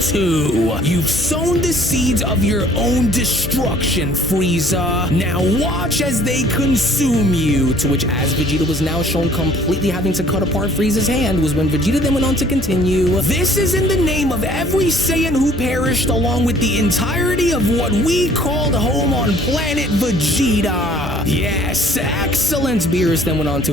too. You've sown the seeds of your own destruction, Frieza. Now watch as they consume you." To which, as Vegeta was now shown completely having to cut apart Frieza's hand, was when Vegeta then went on to continue, "This is in the name of every Saiyan who perished along with the entirety of what we called home on planet Vegeta." Yes, excellent, Beerus then went on to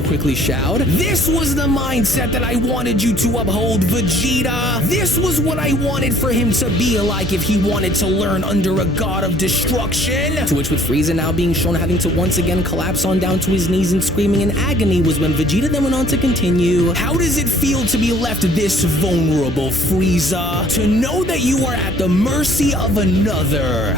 quickly shout, "This was the mindset that I wanted you to uphold, Vegeta. This was what I wanted for him to be like if he wanted to learn under a god of destruction." To which, with Frieza now being shown having to once again collapse on down to his knees and screaming in agony, was when Vegeta then went on to continue, "How does it feel to be left this vulnerable, Frieza? To know that you are at the mercy of another?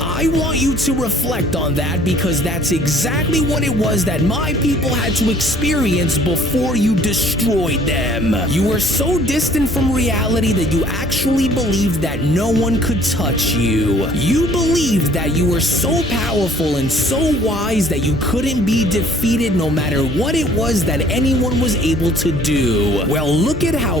I want you to reflect on that, because that's exactly what it was that my people had to experience before you destroyed them. You were so distant from reality that you actually believed that no one could touch you. You believed that you were so powerful and so wise that you couldn't be defeated no matter what it was that anyone was able to do. Well, look at how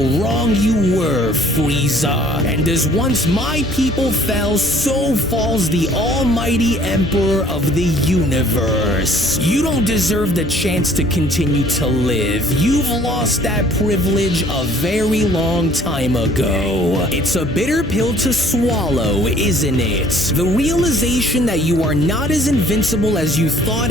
wrong you were, Frieza. And as once my people fell, so falls the almighty Emperor of the universe. You don't deserve the chance to continue to live. You've lost that privilege a very long time ago. It's a bitter pill to swallow, isn't it? The realization that you are not as invincible as you thought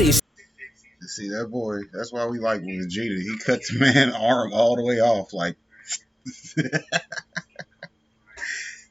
is..." See, that boy, that's why we like Vegeta. He cuts the man's arm all the way off, like,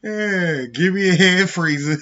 "Yeah, give me a hand, Frieza."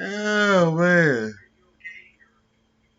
Oh, man.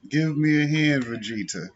Give me a hand, Vegeta.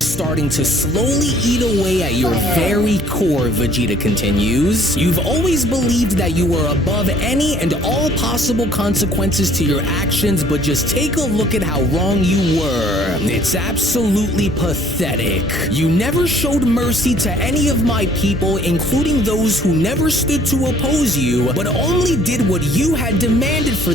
Starting to slowly eat away at your very core, Vegeta continues. "You've always believed that you were above any and all possible consequences to your actions, but just take a look at how wrong you were. It's absolutely pathetic. You never showed mercy to any of my people, including those who never stood to oppose you, but only did what you had demanded for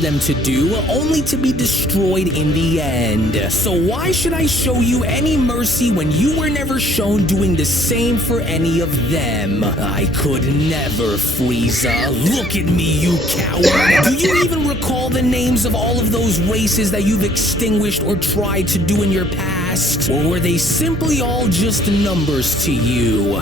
them to do, only to be destroyed in the end. So why should I show you any mercy when you were never shown doing the same for any of them? I could never, Frieza. Look at me, you coward. Do you even recall the names of all of those races that you've extinguished or tried to do in your past? Or were they simply all just numbers to you?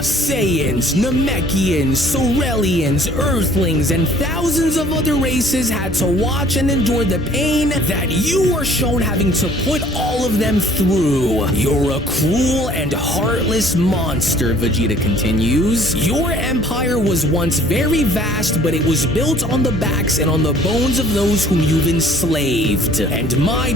Saiyans, Namekians, Sorelians, Earthlings, and thousands of other races had to watch and endure the pain that you were shown having to put all of them through. You're a cruel and heartless monster, Vegeta continues. Your empire was once very vast, but it was built on the backs and on the bones of those whom you've enslaved. And my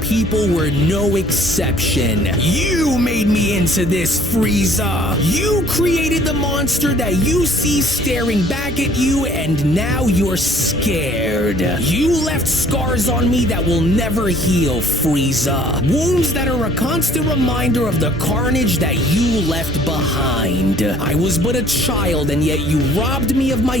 people were no exception. You made me into this, Frieza. You created the monster that you see staring back at you, and now you're scared. You left scars on me that will never heal, Frieza. Wounds that are a constant reminder of the carnage that you left behind. I was but a child, and yet you robbed me of my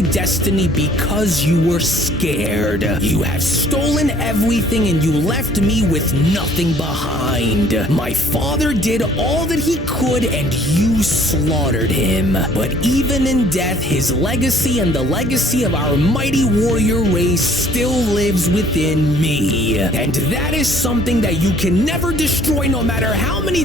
destiny because you were scared. You have stolen everything, and you left me with nothing behind. My father did all that he could, and you slaughtered him. But even in death, his legacy and the legacy of our mighty warrior race still lives within me. And that is something that you can never destroy, no matter how many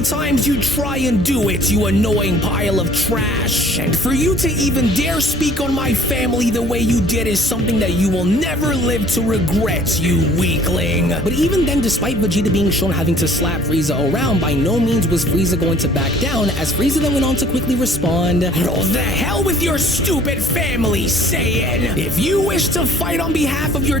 times you try and then do it, you annoying pile of trash. And for you to even dare speak on my family the way you did is something that you will never live to regret, you weakling. But even then, despite Vegeta being shown having to slap Frieza around, by no means was Frieza going to back down, as Frieza then went on to quickly respond, "Oh, the hell with your stupid family, Saiyan! If you wish to fight on behalf of your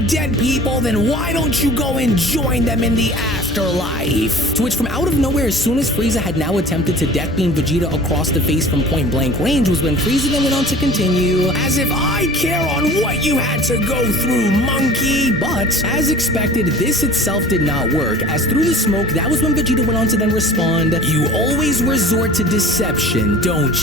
dead people, then why don't you go and join them in the afterlife?" To which, from out of nowhere, as soon as Frieza had now attempted to death beam Vegeta across the face from point blank range, was when Frieza then went on to continue, "As if I care on what you had to go through, monkey!" But, as expected, this itself did not work, as through the smoke, that was when Vegeta went on to then respond, "You always resort to deception, don't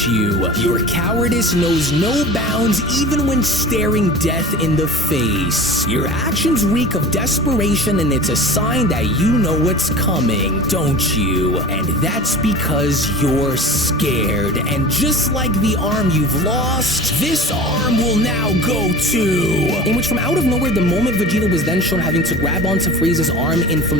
you? Your cowardice knows no bounds even when staring death in the face. Your actions reek of desperation, and it's a sign that you know what's coming, don't you? And that's because you're scared. And just like the arm you've lost, this arm will now go too." In which, from out of nowhere, the moment Vegeta was then shown having to grab onto Frieza's arm, and from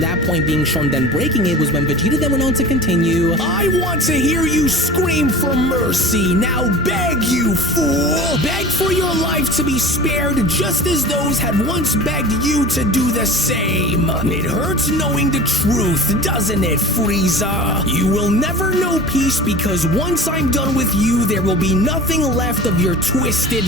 that point being shown then breaking it, was when Vegeta then went on to continue, "I want to hear you scream for mercy. Now beg, you fool! Beg for your life to be spared, just as those had once begged you to do the same. It hurts knowing the truth, doesn't it, Frieza? You will never know peace, because once I'm done with you, there will be nothing left of your twisted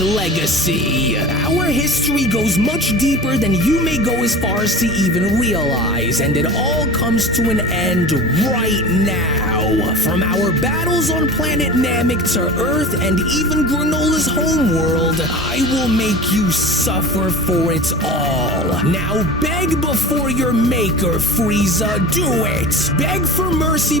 legacy. Our history goes much deeper than you may go as far as to even realize, and it all comes to an end right now. From our battles on planet Namek to Earth and even Granola's homeworld, I will make you suffer for it all. Now beg before your maker, Frieza, do it! Beg for mercy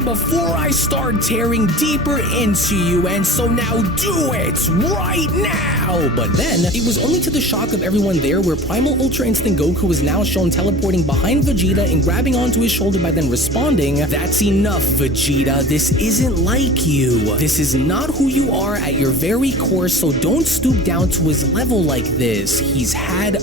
before I start tearing deeper into you, and so now do it, right now!" But then, it was only to the shock of everyone there where Primal Ultra Instinct Goku was now shown teleporting behind Vegeta and grabbing onto his shoulder by then responding, "That's enough, Vegeta. This isn't like you. This is not who you are at your very core, so don't stoop down to his level like this. He's had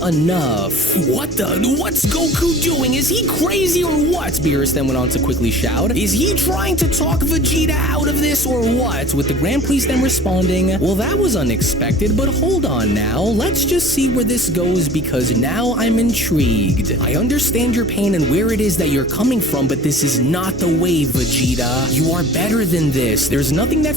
enough." What's Goku doing? Is he crazy or what? Beerus then went on to quickly shout. "Is he trying to talk Vegeta out of this or what?" With the Grand Priest then responding, "Well, that was unexpected, but hold on now. Let's just see where this goes, because now I'm intrigued. I understand your pain and where it is that you're coming from, but this is not the way, Vegeta. You are better than this. There's nothing that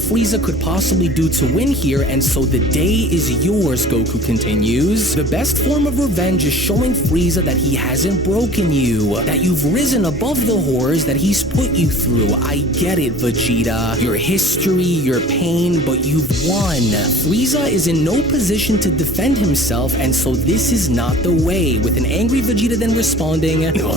Frieza could possibly do to win here, and so the day is yours," Goku continues. "The best form of revenge is showing Frieza that he hasn't broken you, that you've risen above the horrors that he's put you through. I get it, Vegeta. Your history, your pain, but you've won. Frieza is in no position to defend himself, and so this is not the way." With an angry Vegeta then responding,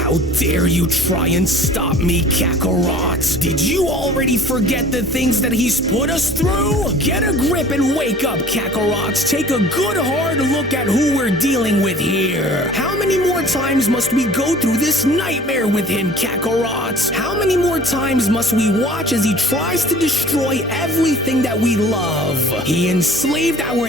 "How dare you try and stop me, Kakarot? Did you already forget the things that he's put us through? Get a grip and wake up, Kakarot. Take a good hard look at who we're dealing with here. How many more times must we go through this nightmare with him, Kakarot? How many more times must we watch as he tries to destroy everything that we love? He enslaved our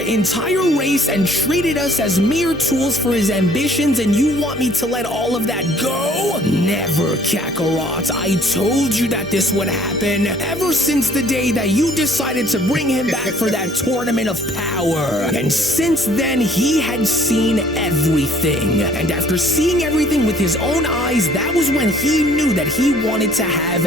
entire race and treated us as mere tools for his ambitions, and you want me to let all of that go? Never, Kakarot. I told you that this would happen ever since the day that you decided to bring him back for that tournament of power. And since then, he had seen everything. And after seeing everything with his own eyes, that was when he knew that he wanted to have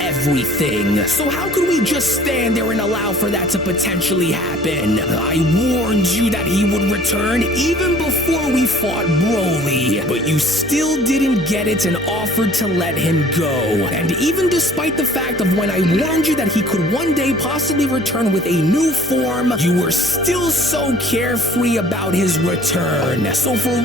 everything. So how could we just stand there and allow for that to potentially happen? I warned you that he would return even before we fought Broly, but you still didn't get it and offered to let him go. And even despite the fact of when I warned you that he could one day possibly return with a new form, you were still so carefree about his return. So for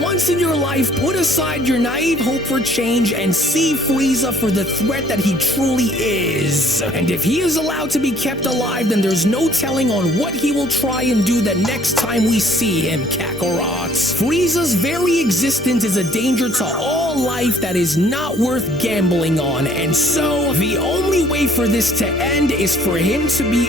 once in your life, put aside your naive hope for change and see Frieza for the threat that he truly is. And if he is allowed to be kept alive, then there's no telling on what he will try and do the next time we see him, Kakarot. Frieza's very existence is a danger to all life that is not worth gambling on, and so the only way for this to end is for him to be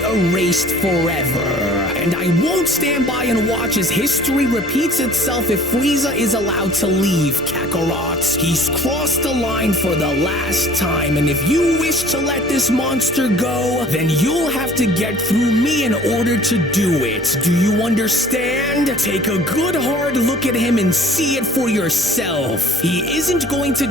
erased forever. And I won't stand by and watch as history repeats itself if Frieza is allowed to leave, Kakarot. He's crossed the line for the last time, and if you wish to let this monster go, then you'll have to get through me in order to do it. Do you understand? Take a good hard look at him and see it for yourself. He isn't going to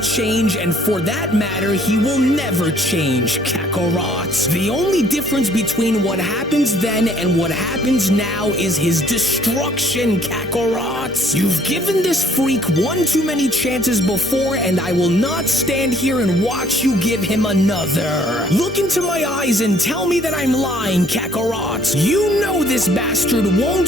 change, and for that matter, he will never change, Kakarot. The only difference between what happens then and what happens now is his destruction, Kakarot. You've given this freak one too many chances before, and I will not stand here and watch you give him another. Look into my eyes and tell me that I'm lying, Kakarot. You know this bastard won't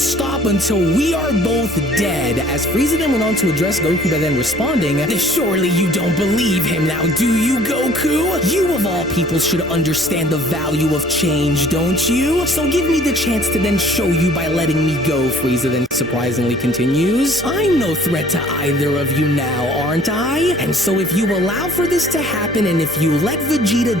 stop until we are both dead. As Frieza then went on to address Goku by then responding, surely you don't believe him now, do you, Goku? You of all people should understand the value of change, don't you? So give me the chance to then show you by letting me go, Frieza then surprisingly continues. I'm no threat to either of you now, aren't I? And so if you allow for this to happen and if you let Vegeta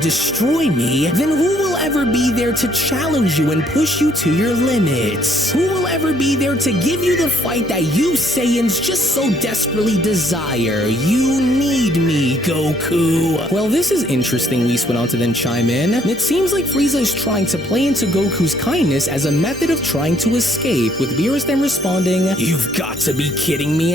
destroy me, then who will ever be there to challenge you and push you to your limits? Who will ever be there to give you the fight that you Saiyans just so desperately desire? You need me, Goku. Well, this is interesting, Whis went on to then chime in. It seems like Frieza is trying to play into Goku's kindness as a method of trying to escape, with Beerus then responding, you've got to be kidding me,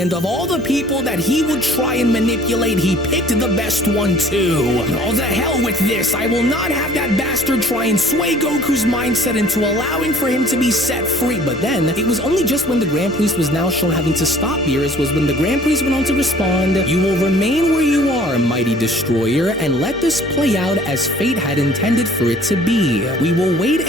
and of all the people that he would try and manipulate, he picked the best one too. Oh, the hell with this. I will not have that bastard try and sway Goku's mindset into allowing for him to be set free. But then, it was only just when the Grand Priest was now shown having to stop Beerus was when the Grand Priest went on to respond, you will remain where you are, mighty destroyer, and let this play out as fate had intended for it to be. We will wait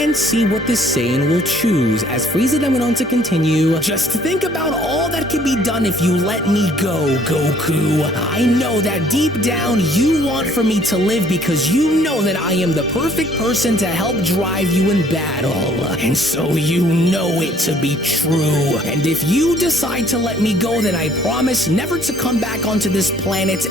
and see what this Saiyan will choose. As Frieza then went on to continue, just think about all that could be done if you let me go, Goku. I know that deep down you want for me to live because you know that I am the perfect person to help drive you in battle. And so you know it to be true. And if you decide to let me go, then I promise never to come back onto this planet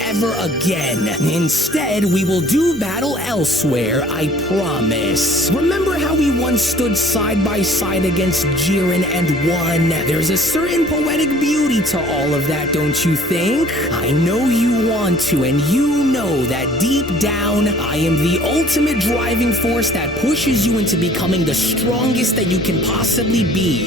ever again. Instead, we will do battle elsewhere, I promise. Remember how we once stood side by side against Jiren and won? There's a certain poetic beauty to all of that, don't you think? I know you want to, and you know that deep down, I am the ultimate driving force that pushes you into becoming the strongest that you can possibly be,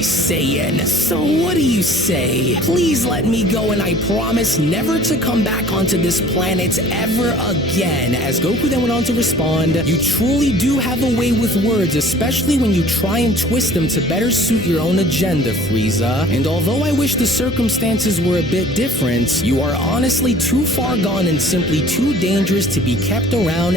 Saiyan. So what do you say? Please let me go, and I promise never to come back onto this planet ever again. As Goku then went on to respond, you truly do have a way with words, especially when you try and twist them to better suit your own agenda, Frieza. And although I wish the circumstances were a bit different, you are honestly too far gone and simply too dangerous to be kept around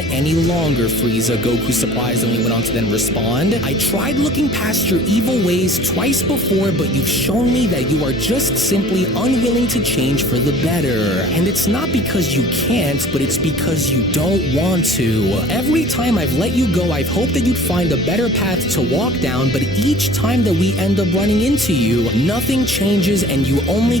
any longer, Frieza. Goku surprisingly went on to then respond, I tried looking past your evil ways twice before, but you've shown me that you are just simply unwilling to change for the better. And it's not because you can't, but it's because you don't want to. Every time I've let you go, I've hoped that you'd find a better path to walk down, but each time that we end up running into you, nothing changes and you only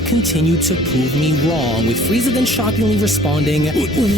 continue to prove me wrong, with Frieza then shockingly responding,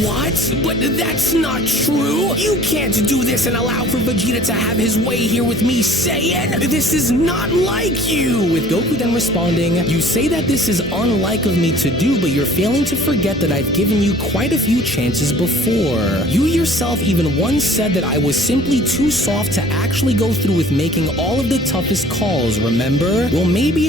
what? But that's not true. You can't do this and allow for Vegeta to have his way here with me, Saiyan. This is not like you. With Goku then responding, you say that this is unlike of me to do, but you're failing to forget that I've given you quite a few chances before. You yourself even once said that I was simply too soft to actually go through with making all of the toughest calls, remember? Well, maybe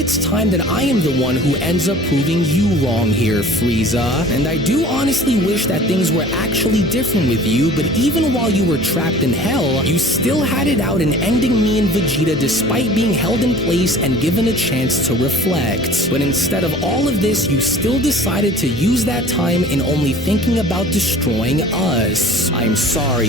it's time that I am the one who ends up proving you wrong here, Frieza. And I do honestly wish that things were actually different with you, but even while you were trapped in hell, you still had it out in ending me and Vegeta despite being held in place and given a chance to reflect. But instead of all of this, you still decided to use that time in only thinking about destroying us. I'm sorry,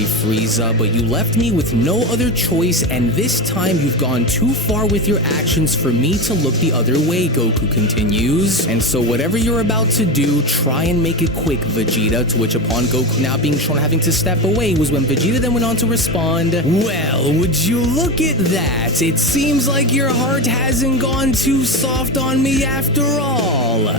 Frieza, but you left me with no other choice, and this time you've gone too far with your actions for me to look the other way, Goku continues. And so whatever you're about to do, try and make it quick, Vegeta, to which upon Goku now being shown having to step away was when Vegeta then went on to respond, well, would you look at that? It seems like your heart hasn't gone too soft on me after all, Well,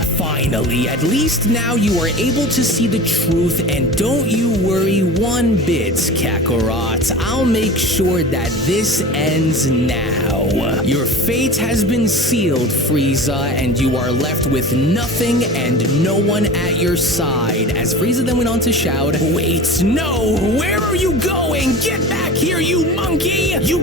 finally, at least now you are able to see the truth, and don't you worry one bit, Kakarot. I'll make sure that this ends now. Your fate has been sealed, Freesia, and you are left with nothing and no one at your side. As Freesia then went on to shout, "Wait, no! Where are you going? Get back here, you monkey! You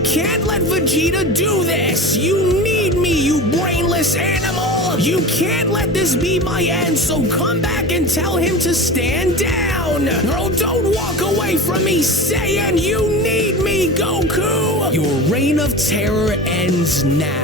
can't let Vegeta do this! You need me, you brainless animal! You can't let this be my end, so come back and tell him to stand down! Oh, don't walk away from me, Saiyan! You need me, Goku! Your reign of terror ends now.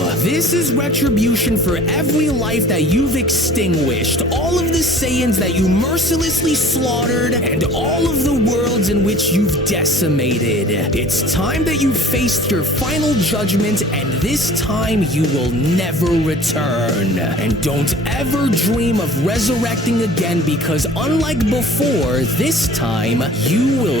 This is retribution for every life that you've extinguished, all of the Saiyans that you mercilessly slaughtered, and all of the worlds in which you've decimated. It's time that you faced your final judgment, and this time you will never return. And don't ever dream of resurrecting again, because unlike before, this time you will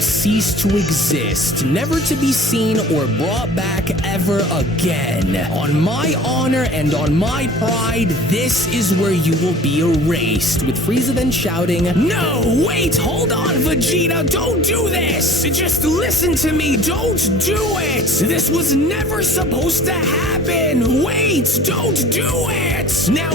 cease to exist, never to be seen or brought back ever again. On my honor and on my pride, this is where you will be erased. With Frieza then shouting, "No, wait, hold on, Vegeta, don't do this! Just listen to me, don't do it! This was never supposed to happen! Wait, don't do it! Now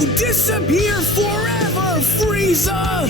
disappear forever, Frieza!"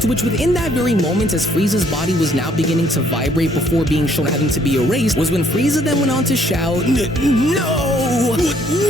To which within that very moment, as Frieza's body was now beginning to vibrate before being shown having to be erased, was when Frieza then went on to shout, "No!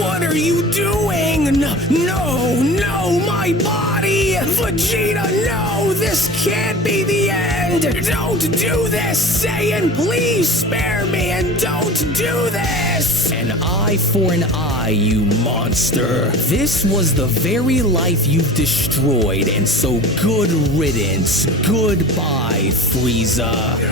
What are you doing? No, my body! Vegeta, no! This can't be the end! Don't do this, Saiyan! Please spare me and don't do this! An eye for an eye, you monster! This was the very life you've destroyed, and so good riddance. Goodbye, Frieza.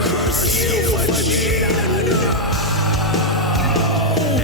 Curse you, Vegeta!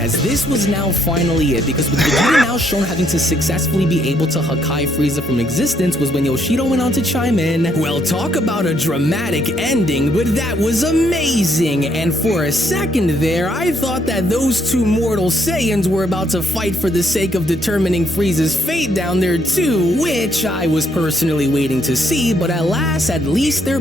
As this was now finally it, because with Vegeta now shown having to successfully be able to Hakai Frieza from existence, was when Yoshido went on to chime in, "Well, talk about a dramatic ending, but that was amazing, and for a second there, I thought that those two mortal Saiyans were about to fight for the sake of determining Frieza's fate down there too, which I was personally waiting to see, but alas, at least their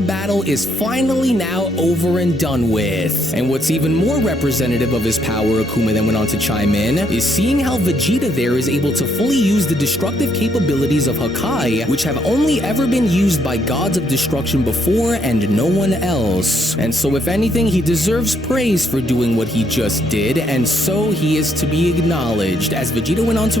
battle is finally now over and done with." And what's even more representative of his power, Akuma then went on to chime in, is seeing how Vegeta there is able to fully use the destructive capabilities of Hakai, which have only ever been used by gods of destruction before and no one else. And so if anything, he deserves praise for doing what he just did, and so he is to be acknowledged. As Vegeta went on to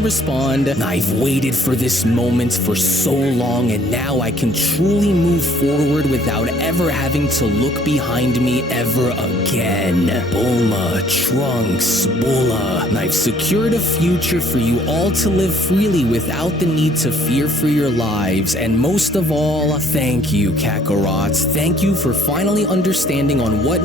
respond, "I've waited for this moment for so long, and now I can truly move forward without ever having to look behind me ever again. Bulma, Trunks, Bulla, I've secured a future for you all to live freely without the need to fear for your lives. And most of all, thank you, Kakarot. Thank you for finally understanding on what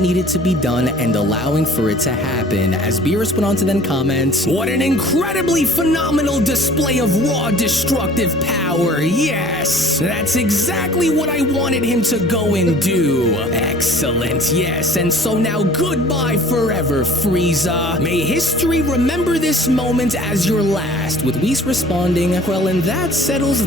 needed to be done and allowing for it to happen." As Beerus went on to then comment, "What an incredibly phenomenal display of raw destructive power. Yes, that's exactly what I wanted him to go and do. Excellent, yes. And so now goodbye forever, Frieza. May history remember this moment as your last." With Whis responding, "Well, and that settles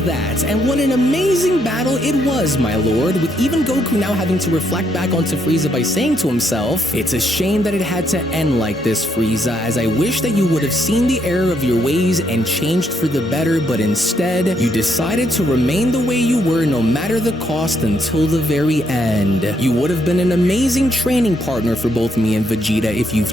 that. And what an amazing battle it was, my lord." With even Goku now having to reflect back onto Frieza by saying to himself, "It's a shame that it had to end like this, Frieza, as I wish that you would have seen the error of your ways and changed for the better, but instead, you decided to remain the way you were no matter the cost until the very end. You would have been an amazing training partner for both me and Vegeta if you've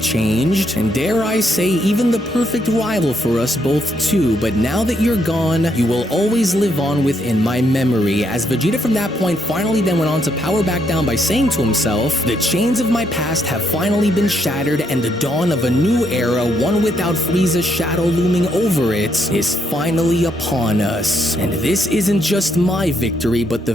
changed, and dare I say, even the perfect rival for us both too, but now that you're gone, you will always live on within my memory." As Vegeta from that point finally then went on to power back down by saying to himself, "The chains of my past have finally been shattered, and the dawn of a new era, one without Frieza's shadow looming over it, is finally upon us. And this isn't just my victory, but the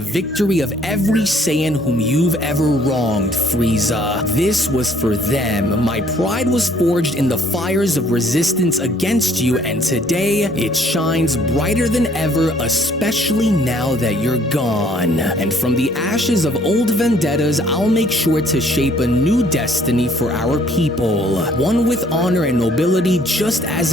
victory of every Saiyan whom you've ever wronged, Frieza. This was for them. My pride was forged in the fires of resistance against you, and today it shines brighter than ever, especially now that you're gone. And from the ashes of old vendettas, I'll make sure to shape a new destiny for our people, one with honor and nobility just as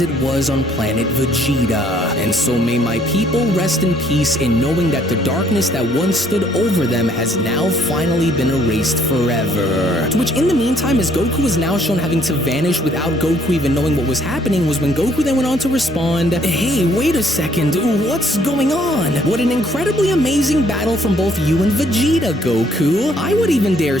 it was on planet Vegeta. And so may my people rest in peace in knowing that the darkness that once stood over them has now finally been erased forever. To which in the meantime, as Goku is now shown having to vanish without Goku even knowing what was happening, was when Goku then went on to respond, "Hey, wait a second, what's going on? What an incredibly amazing battle from both you and Vegeta, Goku. I would even dare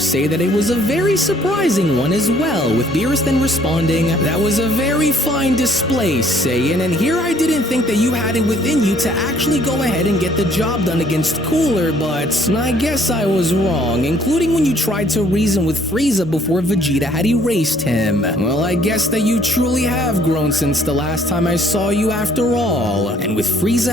say that it was a very surprising one as well," with Beerus then responding, "That was a very fine display, Saiyan, and here I didn't think that you had it within you to actually go ahead and get the job done against Cooler, but I guess I was wrong, including when you tried to reason with Frieza before Vegeta had erased him. Well, I guess that you truly have grown since the last time I saw you after all." And with Frieza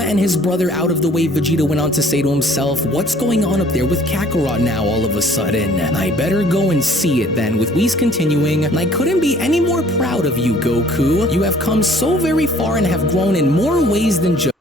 and his brother out of the way, Vegeta went on to say to himself, "What's going on up there with Kakarot now all of a sudden? I better go and see it then," with Whis continuing, "I couldn't be any more proud of you, Goku. You have come so very far and have grown in more ways than just..."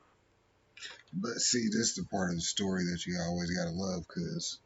But see, this is the part of the story that you always gotta love, because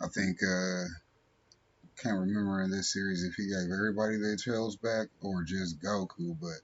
I think, can't remember in this series if he gave everybody their tails back or just Goku, but,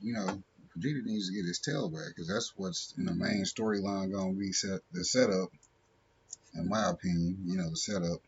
you know, Vegeta needs to get his tail back, because that's what's in the main storyline gonna be the setup, in my opinion, you know, the setup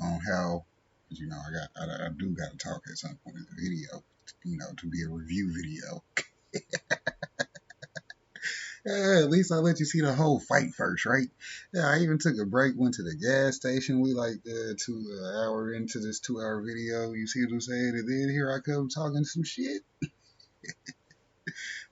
on how, you know, I do gotta talk at some point in the video, you know, to be a review video. Yeah, at least I let you see the whole fight first, right? Yeah, I even took a break, went to the gas station. We like 2 hour into this 2 hour video. You see what I'm saying? And then here I come talking some shit.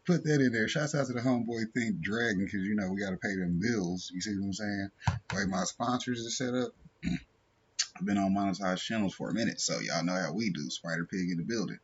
Put that in there. Shouts out to the homeboy Think Dragon, because, you know, we got to pay them bills. You see what I'm saying? The way my sponsors is set up. I've been on monetized channels for a minute, so y'all know how we do. Spider Pig in the building.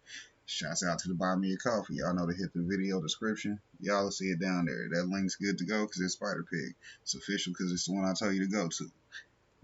Shouts out to the Buy Me a Coffee. Y'all know to hit the video description. Y'all will see it down there. That link's good to go because it's Spider Pig. It's official because it's the one I told you to go to.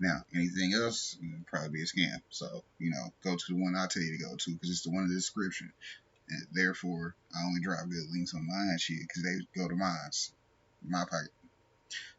Now, anything else, it'll probably be a scam. So, you know, go to the one I tell you to go to because it's the one in the description. And therefore, I only drop good links on mine shit because they go to my pocket.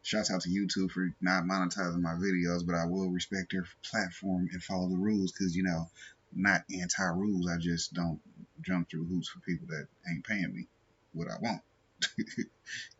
Shouts out to YouTube for not monetizing my videos, but I will respect their platform and follow the rules because, you know, not anti-rules. I just don't jump through hoops for people that ain't paying me what I want.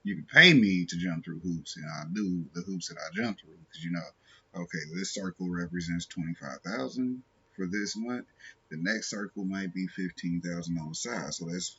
You can pay me to jump through hoops, and I do the hoops that I jump through because, you know, okay, this circle represents 25,000 for this month. The next circle might be 15,000 on the side, so that's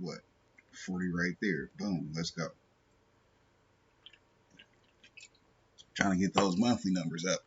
what, 40 right there. Boom, let's go. Trying to get those monthly numbers up,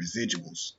residuals.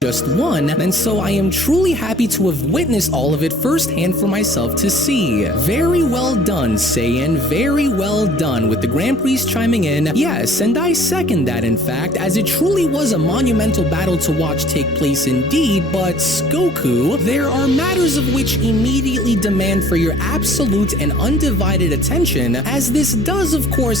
Just one, and so I am truly happy to have witnessed all of it firsthand for myself to see. Very well done, Saiyan, very well done, with the Grand Priest chiming in. Yes, and I second that in fact, as it truly was a monumental battle to watch take place indeed, but Goku, there are matters of which immediately demand for your absolute and undivided attention, as this does of course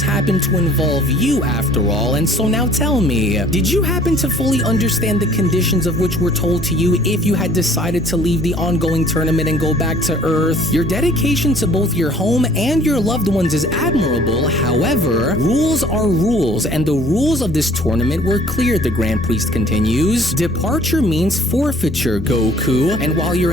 happen to involve you after all, and so now tell me, did you happen to fully understand the conditions of which were told to you if you had decided to leave the ongoing tournament and go back to Earth? Your dedication to both your home and your loved ones is admirable. However, rules are rules, and the rules of this tournament were clear, the Grand Priest continues. Departure means forfeiture, Goku, and while your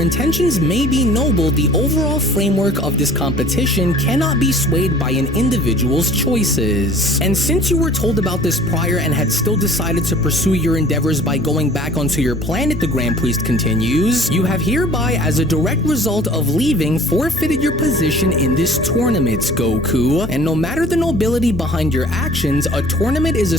intentions may be noble, the overall framework of this competition cannot be swayed by an individual's choices. And since you were told about this prior and had still decided to pursue your endeavors by going back onto your planet, the Grand Priest continues, you have hereby, as a direct result of leaving, forfeited your position in this tournament, Goku. And no matter the nobility behind your actions, a tournament is a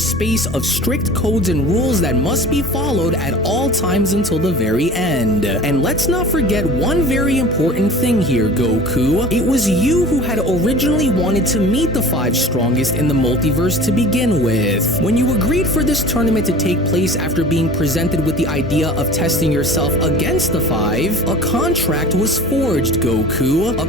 space of strict codes and rules that must be followed at all times until the very end. And let's not forget one very important thing here, Goku. It was you who had originally wanted to meet the 5 strongest in the multiverse to begin with. When you agreed for this tournament to take place after being presented with the idea of testing yourself against the 5, a contract was forged, Goku. A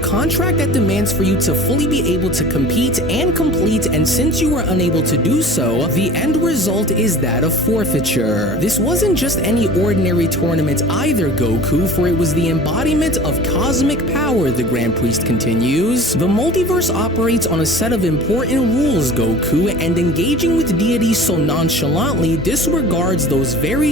contract that demands for you to fully be able to compete and complete, and since you were unable to do so, the end result is that of forfeiture. This wasn't just any ordinary tournament either, Goku, for it was the embodiment of cosmic power, the Grand Priest continues. The multiverse operates on a set of important rules, Goku, and engaging with deities so nonchalantly disregards those very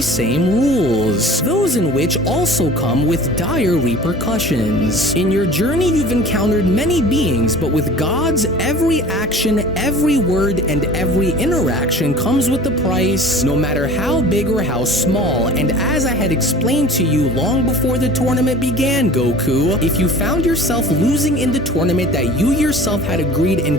same rules, those in which also come with dire repercussions. In your journey, you've encountered many beings, but with gods, every action, every word, and every interaction comes with a price, no matter how big or how small. And as I had explained to you long before the tournament began, Goku, if you found yourself losing in the tournament that you yourself had agreed in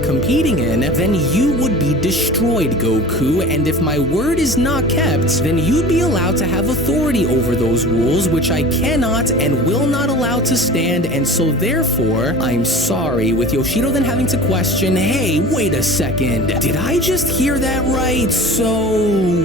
competing in, then you would be destroyed, Goku, and if my word is not kept, then you'd be allowed to have authority over those rules, which I cannot and will not allow to stand, and so therefore, I'm sorry, with Yoshido then having to question, hey, wait a second, did I just hear that right? So,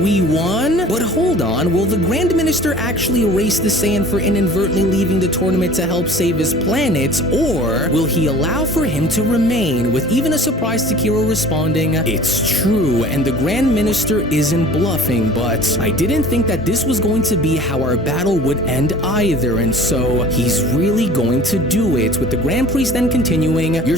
we won? But hold on, will the Grand Minister actually erase the Saiyan for inadvertently leaving the tournament to help save his planet, or will he allow for him to remain, with even a surprised Takiro responding, it's true, and the Grand Minister isn't bluffing, but I didn't think that this was going to be how our battle would end either, and so he's really going to do it, with the Grand Priest then continuing, your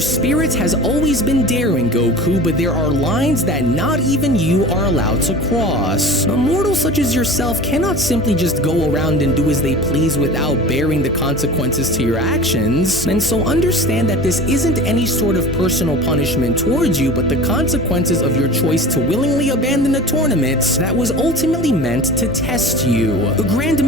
spirit has always been daring, Goku, but there are lines that not even you are allowed to cross. A mortal such as yourself cannot simply just go around and do as they please without bearing the consequences to your actions, and so understand that this isn't any sort of personal punishment towards you, but the consequences of your choice to willingly abandon a tournament that was ultimately meant to test you. The Grand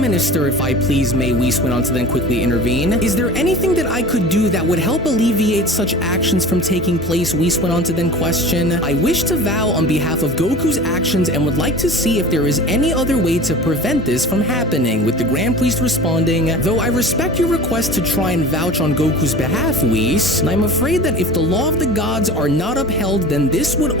Minister, if I please may, Whis went on to then quickly intervene. Is there anything that I could do that would help alleviate such actions from taking place? Whis went on to then question. I wish to vow on behalf of Goku's actions and would like to see if there is any other way to prevent this from happening, with the Grand Priest responding, though I respect your request to try and vouch on Goku's behalf, Whis, I'm afraid that if the law of the gods are not upheld, then this would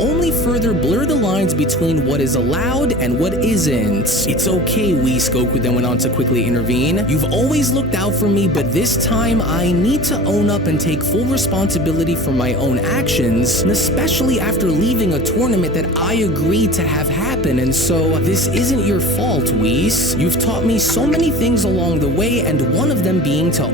only further blur the lines between what is allowed and what isn't. It's okay, Whis, Goku then went on to quickly intervene. You've always looked out for me, but this time I need to own up and take full responsibility for my own actions, and especially after leaving a tournament that I agreed to have happen, and so this isn't your fault, Whis. You've taught me so many things along the way, and one of them being to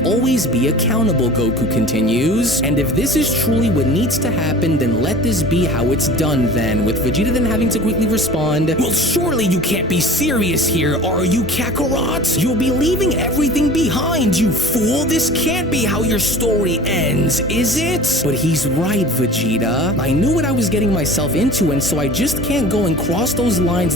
always be accountable, Goku continues. And if this is truly what needs to happen, then let this be how it's done then, with Vegeta then having to quickly respond, well, surely you can't be serious here, are you, Kakarot? You'll be leaving everything behind, you fool. This can't be how your story ends, is it? But he's right, Vegeta. I knew what I was getting myself into, and so I just can't go and cross those lines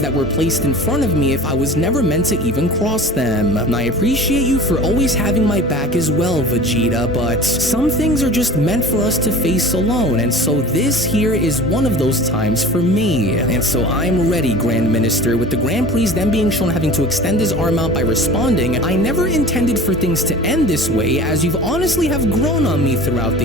that were placed in front of me if I was never meant to even cross them. And I appreciate you for always having my back as well, Vegeta, but some things are just meant for us to face alone, and so this here is one of those times for me. And so I'm ready, Grand Minister, with the Grand Priest then being shown having to extend his arm out by responding, I never intended for things to end this way, as you've honestly have grown on me throughout the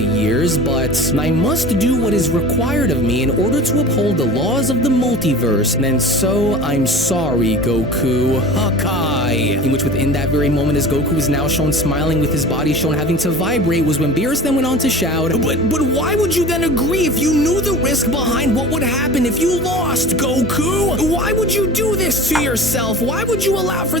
years, but I must do what is required of me in order to uphold the laws of the multiverse, and so I'm sorry, Goku. Haki! In which within that very moment, as Goku was now shown smiling with his body shown having to vibrate, was when Beerus then went on to shout, But why would you then agree if you knew the risk behind what would happen if you lost, Goku? Why would you do this to yourself? Why would you allow for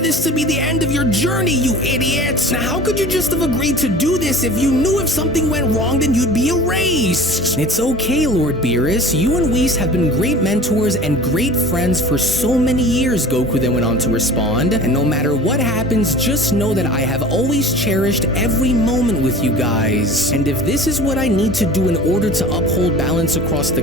this to be the end of your journey, you idiot? Now, how could you just have agreed to do this if you knew if something went wrong, then you'd be erased? It's okay, Lord Beerus. You and Whis have been great mentors and great friends for so many years, Goku then went on to respond. And no matter what happens, just know that I have always cherished every moment with you guys. And if this is what I need to do in order to uphold balance across the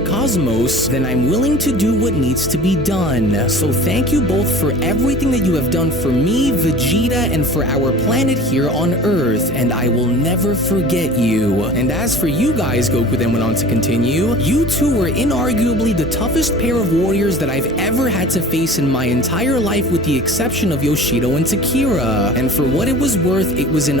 cosmos, then I'm willing to do what needs to be done. So thank you both for everything that you have done for me, Vegeta, and for our planet here on Earth, and I will never forget you. And as for you guys, Goku then went on to continue, you two were inarguably the toughest pair of warriors that I've ever had to face in my entire life, with the exception of Yoshido and Takira. And for what it was worth, it was an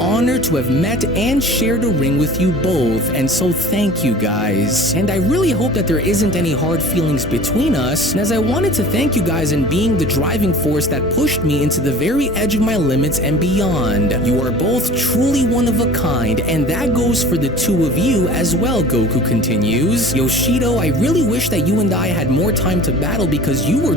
honor to have met and shared a ring with you both, and so thank you guys. And I really hope that there isn't any hard feelings between us, and as I wanted to thank you guys in being the driving force that pushed me me into the very edge of my limits and beyond. You are both truly one of a kind, and that goes for the two of you as well, Goku continues. Yoshido, I really wish that you and I had more time to battle because you were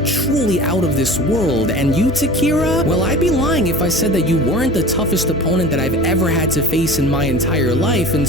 truly out of this world, and you, Takira? Well, I'd be lying if I said that you weren't the toughest opponent that I've ever had to face in my entire life, and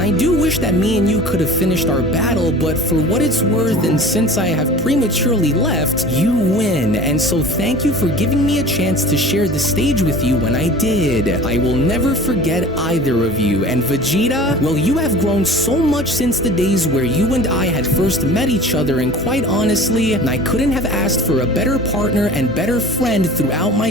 I do wish that me and you could have finished our battle, but for what it's worth, and since I have prematurely left, you win, and so thank you for giving me a chance to share the stage with you when I did. I will never forget either of you, and Vegeta, well, you have grown so much since the days where you and I had first met each other, and quite honestly, I couldn't have asked for a better partner and better friend throughout my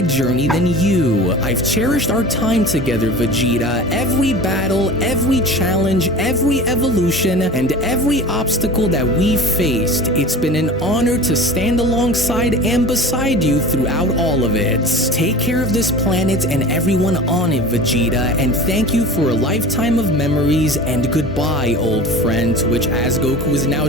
journey than you. I've cherished our time together, Vegeta, every battle, every challenge, every evolution, and every obstacle that we've faced. It's been an honor to stand alongside and beside you throughout all of it. Take care of this planet and everyone on it, Vegeta, and thank you for a lifetime of memories, and goodbye, old friend, to which as Goku is now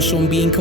shown being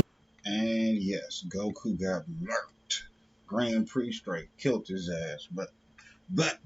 And yes, Goku got murked. Grand Prix straight killed his ass. But,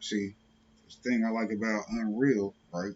see, this thing I like about Unreal, right?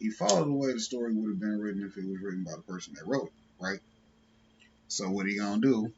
He followed the way the story would have been written if it was written by the person that wrote it, right? So what he gonna do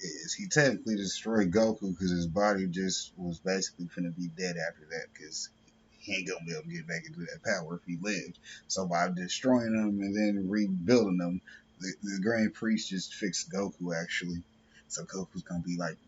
is he technically destroyed Goku because his body just was basically finna be dead after that because he ain't gonna be able to get back into that power if he lived. So by destroying him and then rebuilding him, the Grand Priest just fixed Goku actually. So Goku's gonna be like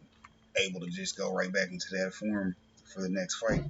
able to just go right back into that form for the next fight.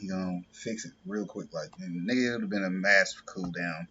He gonna fix it real quick. Like, nigga, it would have been a massive cooldown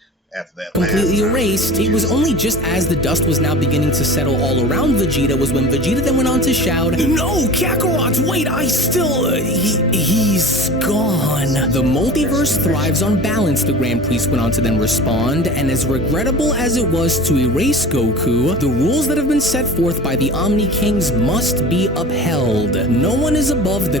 after that. Completely erased. It was only just as the dust was now beginning to settle all around Vegeta was when Vegeta then went on to shout, "No, Kakarot, wait, I still, he's gone." The multiverse thrives on balance, the Grand Priest went on to then respond, and as regrettable as it was to erase Goku, the rules that have been set forth by the Omni Kings must be upheld. No one is above the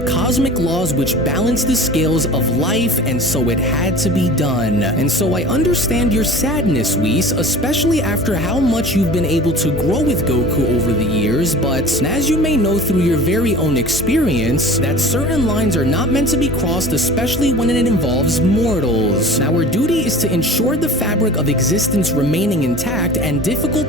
cosmic laws which balance the scales of life, and so it had to be done. And so I understand your sadness, Whis, especially after how much you've been able to grow with Goku over the years, but as you may know through your very own experience, that certain lines are not meant to be crossed, especially when it involves mortals. Now, our duty is to ensure the fabric of existence remaining intact, and difficult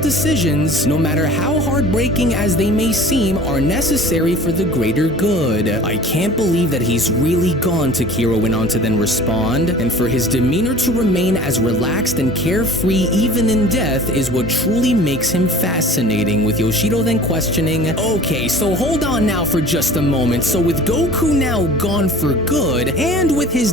decisions, no matter how heartbreaking as they may seem, are necessary for the greater good. I can't believe that he's really gone, Takira went on to then respond, and for his demeanor to remain as relaxed and carefree even in death is what truly makes him fascinating, with Yoshido then questioning, "Okay, so hold on now for just a moment. So with Goku now gone for good, and with his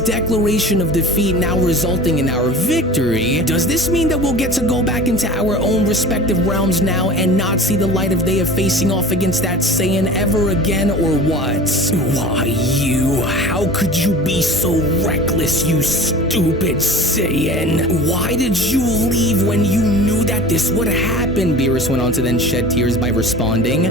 declaration of defeat now resulting in our victory, does this mean that we'll get to go back into our own respective realms now and not see the light of day of facing off against that Saiyan ever again, or what?" "Why, you, how could you be so reckless, you stupid Saiyan? Why did you leave when you knew that this would happen?" Beerus went on to then shed tears by responding,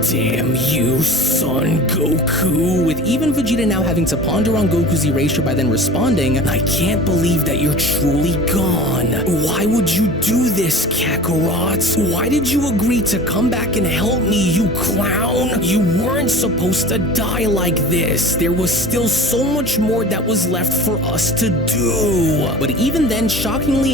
"Damn you, son Goku," with even Vegeta now having to ponder on Goku's erasure by then responding, "I can't believe that you're truly gone. Why would you do this, Kakarot? Why did you agree to come back and help me, you clown? You weren't supposed to die like this. There was still so much more that was left for us to do." But even then, shockingly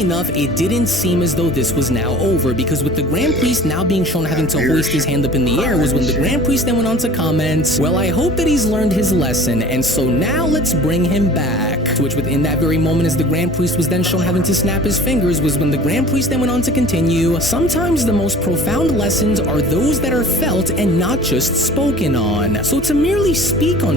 enough, it didn't seem as though this was now over, because with the Grand Priest now being shown having to hoist his hand up in the air was when the Grand Priest then went on to comment, "Well, I hope that he's learned his lesson, and so now let's bring him back." To which within that very moment, as the Grand Priest was then shown having to snap his fingers, was when the Grand Priest then went on to continue, "Sometimes the most profound lessons are those that are felt and not just spoken on. So to merely speak on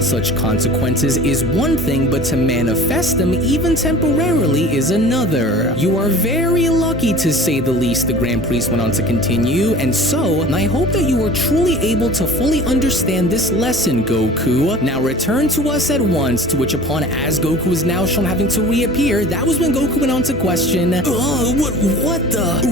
such consequences is one thing, but to manifest them even temporarily is another. You are very lucky, to say the least," the Grand Priest went on to continue, "and so I hope that you are truly able to fully understand this lesson, Goku. Now return to us at once," to which upon as Goku is now shown having to reappear, that was when Goku went on to question,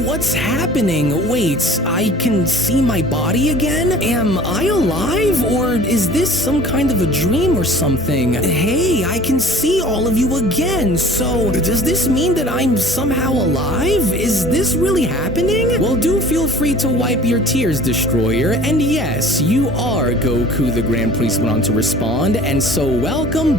what's happening? Wait, I can see my body again? Am I alive? Or is this some kind of a dream or something? Hey, I can see all of you again, so does this mean that I'm somehow alive? Is this really happening? Well, do feel free to wipe your tears, Destroyer, and yes, you are Goku, the Grand Priest went on to respond, and so welcome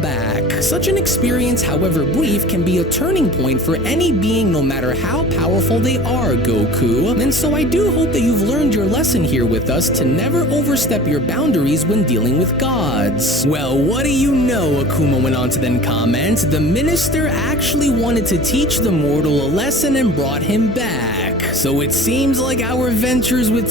back. Such an experience, however brief, can be a turning point for any being no matter how powerful they are, Goku, and so I do hope that you've learned your lesson here with us to never overstep your boundaries when dealing with gods. Well, what do you know, Akuma went on to then comment, the minister actually wanted to teach the mortal a lesson and brought him back. So it seems like our ventures with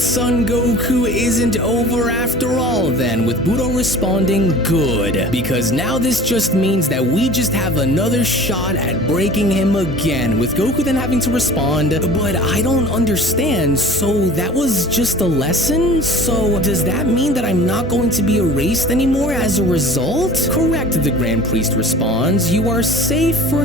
Son Goku isn't over after all then, with Budo responding, good, because now this just means that we just have another shot at breaking him again, with Goku then having to respond, but I don't understand, so that was just a lesson? So does that mean that I'm not going to be erased anymore as a result? Correct, the Grand Priest responds, you are safe for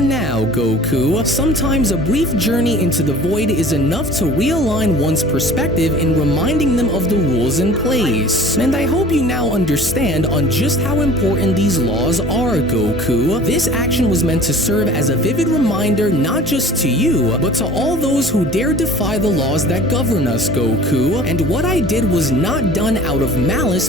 now, Goku. Sometimes a brief journey into the void is enough to realign one's perspective in reminding them of the rules in place. And I hope you now understand on just how important these laws are, Goku. This action was meant to serve as a vivid reminder not just to you, but to all those who dare defy the laws that govern us, Goku. And what I did was not done out of malice,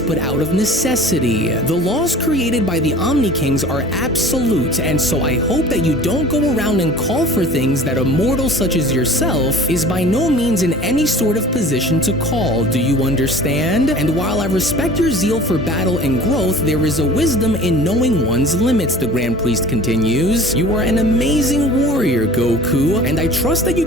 but out of necessity. The laws created by the Omni Kings are absolute, and so I hope that you don't go around and call for things that a mortal such as yourself is by no means in any sort of position to call. Do you understand? And while I respect your zeal for battle and growth, there is a wisdom in knowing one's limits, the Grand Priest continues. You are an amazing warrior, Goku, and I trust that you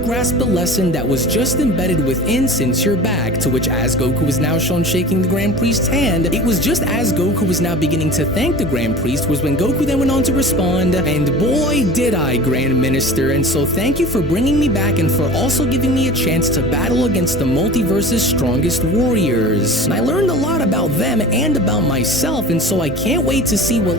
grasp the lesson that was just embedded within since you're back, to which as Goku is now shown shaking the Grand Priest's hand, it was just as Goku was now beginning to thank the Grand Priest was when Goku then went on to respond, and boy did I, Grand Minister, and so thank you for bringing me back and for also giving me a chance to battle against the multiverse's strongest warriors. And I learned a lot about them and about myself, and so I can't wait to see what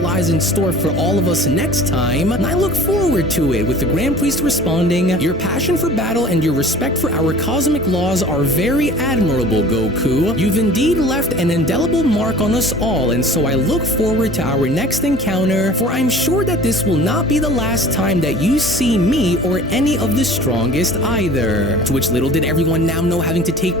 lies in store for all of us next time, and I look forward to it, with the Grand Priest responding, your passion for battle and your respect for our cosmic laws are very admirable, Goku. You've indeed left an indelible mark on us all, and so I look forward to our next encounter, for I'm sure that this will not be the last time that you see me or any of the strongest either. To which little did everyone now know having to take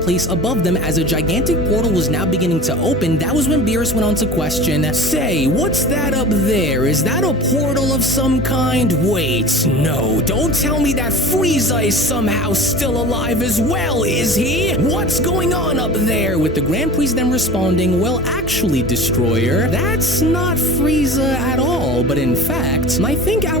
place above them as a gigantic portal was now beginning to open, that was when Beerus went on to question, say, what's that up there? Is that a portal of some kind? Wait, no, don't tell me that Frieza is somehow still alive as well, is he? What's going on up there? With the Grand Priest then responding, well, actually, Destroyer, that's not Frieza at all, but in fact, I think our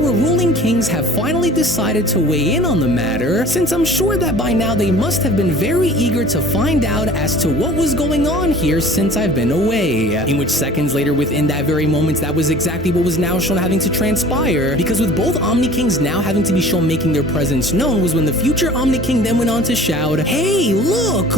ruling kings have finally decided to weigh in on the matter, since I'm sure that by now they must have been very eager to find out as to what was going on here since I've been away. In which seconds later, within that very moment, that was exactly what was now shown having to transpire, because with both Omni Kings now having to be shown making their presence known was when the future Omni King then went on to shout, hey, look,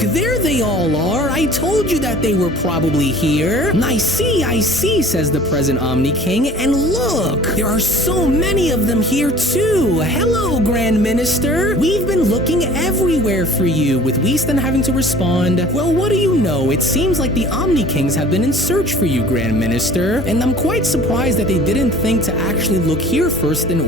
there they all are. I told you that they were probably here. I see, says the present Omni King, and look, there are so many of them here too. Hello, Grand Minister. We've been looking everywhere for you, with Whis then having to respond, well, what do you know? It seems like the Omni Kings have been in search for you, Grand Minister, and I'm quite surprised that they didn't think to actually look here first in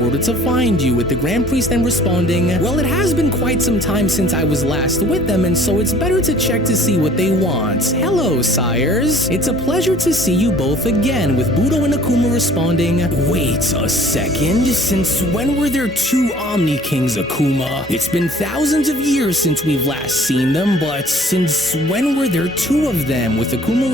order to find you, with the Grand Priest then responding, well, it has been quite some time since I was last with them, and so it's better to check to see what they want. Hello, sires. It's a pleasure to see you both again, with Budo and Akuma responding, wait a second, since when were there two Omni Kings, Akuma? It's been thousands of years since we've last seen them, but since when were there two of them? With Akuma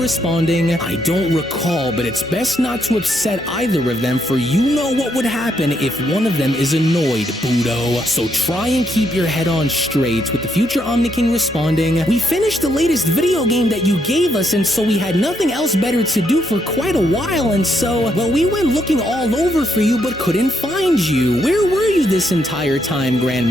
responding, I don't recall, but it's best not to upset either of them, for you know what would happen if one of them is annoyed, Budo. So try and keep your head on straight. With the future Omni King responding, we finished the latest video game that you gave us, and so we had nothing else better to do for quite a while, and so, well, we went looking all over for you but couldn't find you. Where were you this entire time, Grand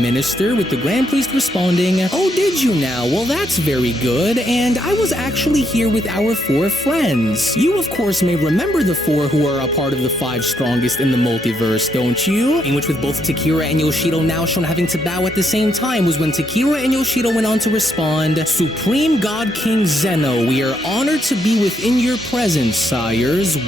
Minister, with the Grand Priest responding, "Oh, did you now? Well, that's very good, and I was actually here with our 4 friends. You, of course, may remember the 4 who are a part of the 5 strongest in the multiverse, don't you?" In which, with both Takira and Yoshido now shown having to bow at the same time, was when Takira and Yoshido went on to respond, "Supreme God King Zeno, we are honored to be within your presence, sires.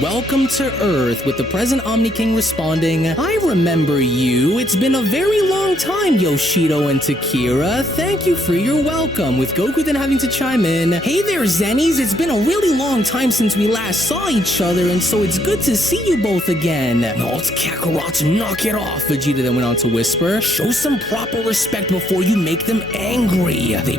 Welcome to Earth," with the present Omni King responding, "I remember you. It's been a very long time, Yoshido and Takira. Thank you for your welcome," with Goku then having to chime in, "Hey there, Zennies. It's been a really long time since we last saw each other, and so it's good to see you both again." "No, it's Kakarot, knock it off," Vegeta then went on to whisper. "Show some proper respect before you make them angry. They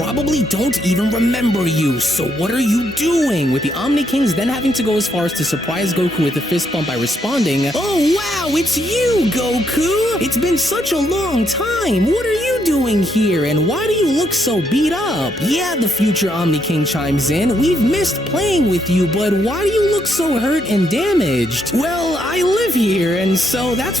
probably don't even remember you, so what are you doing?" With the Omni Kings then having to go as far as to surprise Goku with a fist bump by responding, "Oh wow, it's you, Goku! It's been such a long time. What are you doing here, and why do you look so beat up?" "Yeah," the future Omni King chimes in, "we've missed playing with you, but why do you look so hurt and damaged?" "Well, I live here, and so that's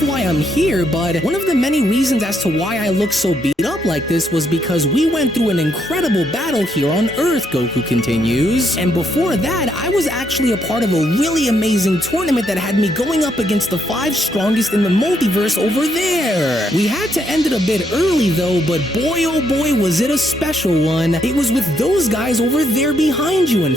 why I'm here, but one of the many reasons as to why I look so beat up like this was because we went through an incredible battle here on Earth," Goku continues. "And before that, I was actually a part of a really amazing tournament that had me going up against the 5 strongest in the multiverse over there. We had to end it a bit early though, but boy oh boy was it a special one. It was with those guys over there behind you, in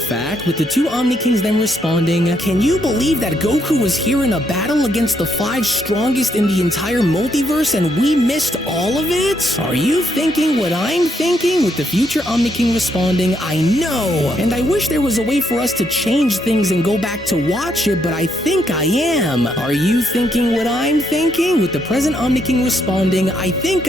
fact," with the 2 Omni Kings then responding, "Can you believe that Goku was here in a battle against the 5 strongest in the entire multiverse and we missed all of it? Are you thinking what I'm thinking?" with the future Omni King responding, "I know, and I wish there was a way for us to change things and go back to watch it, but I think I am. Are you thinking what I'm thinking?" with the present Omni King responding, "I think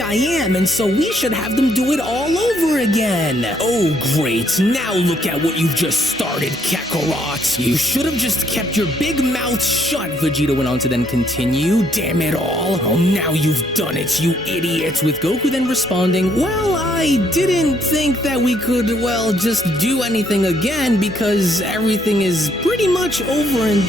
I am, and so we should have them do it all over again." "Oh great, now look at what you've just started, Kakarot. You should have just kept your big mouth shut," Vegeta went on to then continue. "Damn it all. Oh, now you've done it, you idiot," with Goku then responding, "Well, I didn't think that we could, well, just do anything again because everything is pretty much over and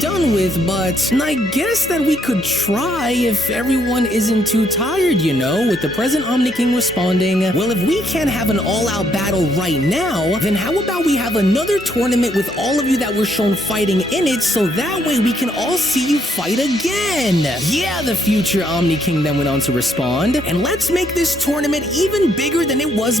done with, but I guess that we could try if everyone isn't too tired, you know," with the present Omni King responding, "Well, if we can't have an all-out battle right now, then how about we have another tournament with all of you that were shown fighting in it, so that way we can all see you fight again." "Yeah," the future Omni King then went on to respond, "and let's make this tournament even bigger than it was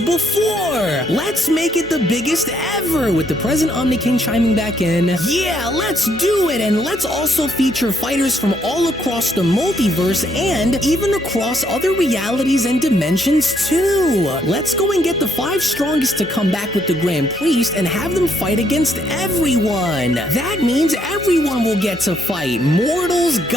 before. Let's make it the biggest ever," with the present Omni King chiming back in, "Yeah, let's do it, and let's also feature fighters from all across the multiverse and even across other realities and dimensions too. Let's go and get the 5 strongest to come back with the Grand Priest and have them fight against everyone. That means everyone will get to fight. Mortals,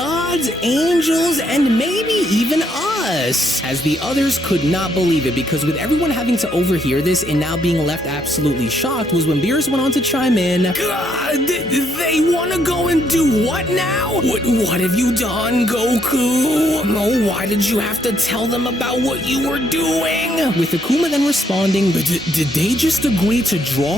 gods, angels, and maybe even us." As the others could not believe it, because with everyone having to overhear this and now being left absolutely shocked, was when Beerus went on to chime in, "God, they want to go and do what now? What have you done, Goku? Oh, why did you have to tell them about what you were doing?" With Akuma then responding, Did they just agree to draw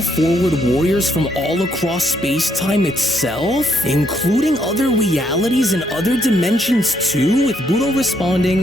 forward warriors from all across space-time itself, including other realities and other dimensions too?" With Budo responding,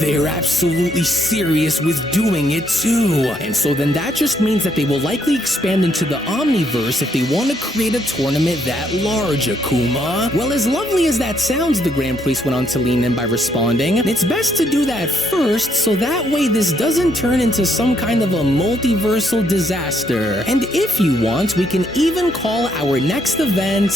"They're absolutely serious with doing it too. And so then that just means that they will likely expand into the Omniverse if they want to create a tournament that large, Akuma." "Well, as lovely as that sounds," the Grand Priest went on to lean in by responding, "it's best to do that first, so that way this doesn't turn into some kind of a multiversal disaster. And if you want, we can even call our next event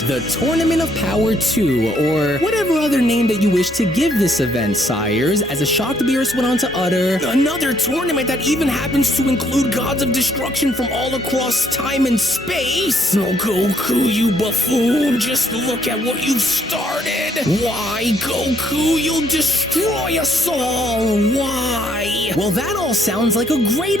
the Tournament of Power 2, or whatever other name that you wish to give this event, sires," as a shocked Beerus went on to utter, "Another tournament that even happens to include gods of destruction from all across time and space? Oh, Goku, you buffoon, just look at what you've started. Why, Goku, you'll destroy us all. Why?" "Well, that all sounds like a great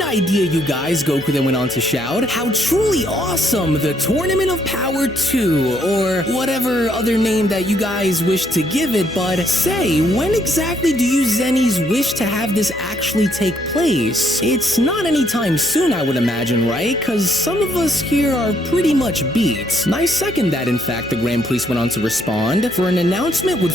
idea, you guys," Goku then went on to shout. "How truly awesome, the Tournament of Power 2, or whatever other name that you guys wish to give it, but say, when exactly do you Zennies wish to have this actually take place? It's not anytime soon, I would imagine, right? Cause some of us here are pretty much beat. I second that, in fact, the Grand Priest went on to respond, for an announcement would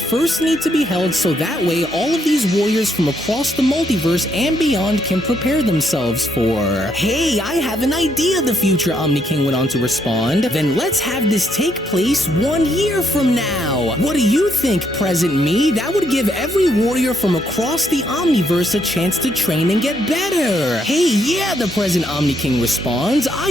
first need to be held so that way all of these warriors from across the multiverse and beyond can prepare themselves for. Hey, I have an idea, the future Omni King went on to respond. Then let's have this take place 1 year from now. What do you think, present me? That would give every warrior from across the Omniverse a chance to train and get better. Hey, yeah, the present Omni King responds. I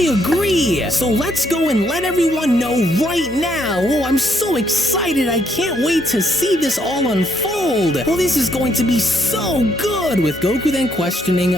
agree. So let's go and let everyone know right now. Oh, I'm so excited. I can't wait to see this all unfold. Well, this is going to be so good. With Goku then questioning,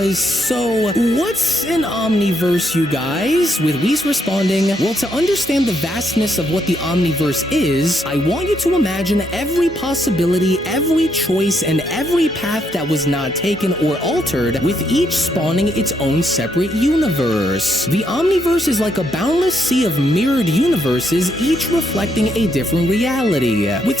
so what's an Omniverse, you guys? With Whis responding, well, to understand the vastness of what the Omniverse is, I want you to imagine every possibility, every choice, and every path that was not taken or altered, with each spawning its own separate universe. The Omniverse is like a boundless sea of mirrored universes, each reflecting a different reality, with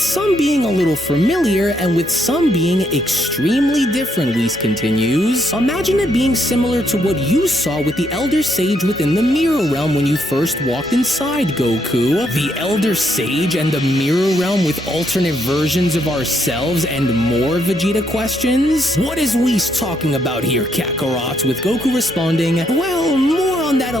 some being a little familiar and with some being extremely different, Whis continues. Imagine it being similar to what you saw with the Elder Sage within the Mirror Realm when you first walked inside, Goku. The Elder Sage and the Mirror Realm with alternate versions of ourselves and more, Vegeta questions. What is Whis talking about here, Kakarot? With Goku responding, well, more on that a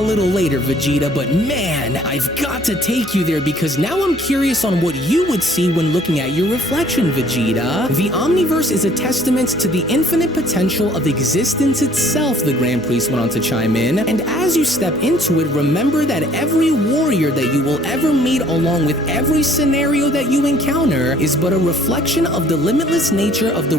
little later, Vegeta, but man, I've got to take you there because now I'm curious on what you would see when looking at your reflection, Vegeta. The Omniverse is a testament to the infinite potential of existence itself, the Grand Priest went on to chime in, and as you step into it, remember that every warrior that you will ever meet along with every scenario that you encounter is but a reflection of the limitless nature of the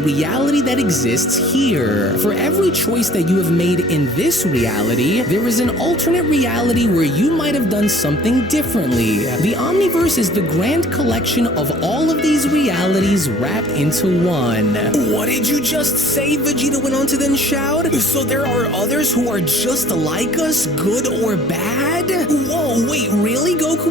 reality that exists here. For every choice that you have made in this reality, there is an alternate reality where you might have done something differently. The Omniverse is the grand collection of all of these realities wrapped into one. What did you just say? Vegeta went on to then shout. So there are others who are just like us, good or bad? Whoa, wait, really? Goku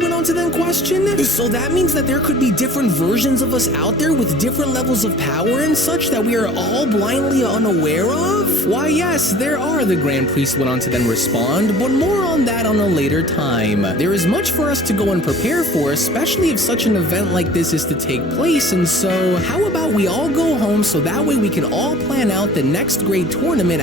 went on to then question? So that means that there could be different versions of us out there with different levels of power and such that we are all blindly unaware of? Why, yes, there are, the Grand Priest went on to then respond, but more on that on a later time. There is much for us to go and prepare for, especially if such an event like this is to take place, and so how about we all go home so that way we can all plan out the next great tournament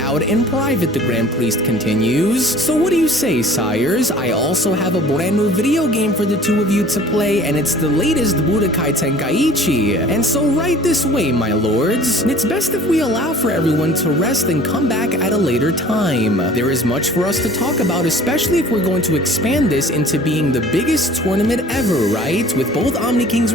out in private, the Grand Priest continues. So what do you say, sires? I also have a brand new video game for the two of you to play, and it's the latest Budokai Tenkaichi. And so right this way, my lords. It's best if we allow for everyone to rest and come back at a later time. There is much for us to talk about, especially if we're going to expand this into being the biggest tournament ever, right? With both Omni Kings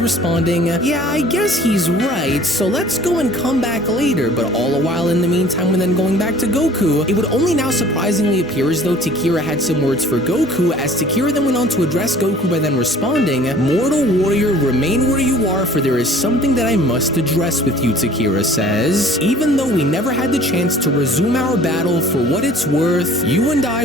responding, yeah, I guess he's right, so let's go and come back later. But all the while in the meantime, when then going back to Goku, it would only now surprisingly appear as though Takira had some words for Goku, as Takira then went on to address Goku by then responding, Mortal Warrior, remain where you are, for there is something that I must address with you, Takira says. Even though we never had the chance to resume our battle, for what it's worth, you and I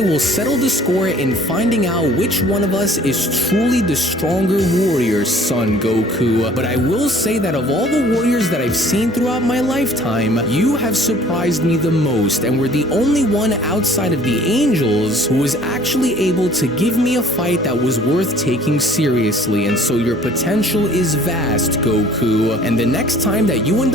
will settle the score in finding out which one of us is truly the stronger warrior, son Goku. But I will say that of all the warriors that I've seen throughout my lifetime, you have surprised me the most, and were the only one outside of the angels who was actually able to give me a fight that was worth taking seriously, and so your potential is vast, Goku. And the next time that you and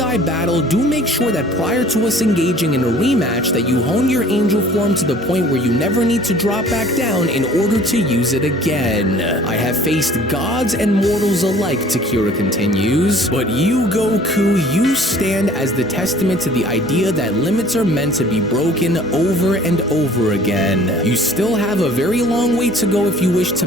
I battle, do make sure that prior to us engaging in a rematch that you hone your angel form to the point where you never need to drop back down in order to use it again. I have faced gods and mortals alike, Takira continues, but you, Goku, you stand as the testament to the idea that limits are meant to be broken over and over again. You still have a very long way to go if you wish to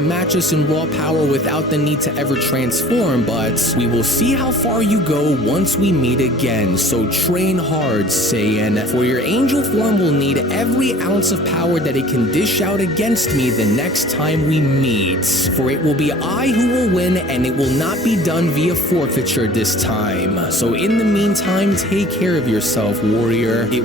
match us in raw power without the need to ever transform, but we will see how far you go once we meet again, so train hard, Saiyan. For your angel angel form will need every ounce of power that it can dish out against me the next time we meet. For it will be I who will win, and it will not be done via forfeiture this time. So in the meantime, take care of yourself, warrior. It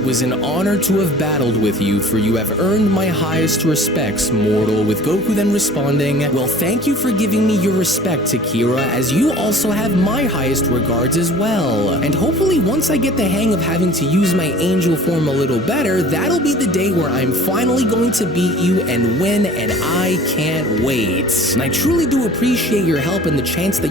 was an honor to have battled with you, for you have earned my highest respects, mortal. With Goku then responding, well, thank you for giving me your respect, Takira, as you also have my highest regards as well. And hopefully once I get the hang of having to use my angel form a little better, that'll be the day where I'm finally going to beat you and win, and I can't wait. And I truly do appreciate your help and the chance that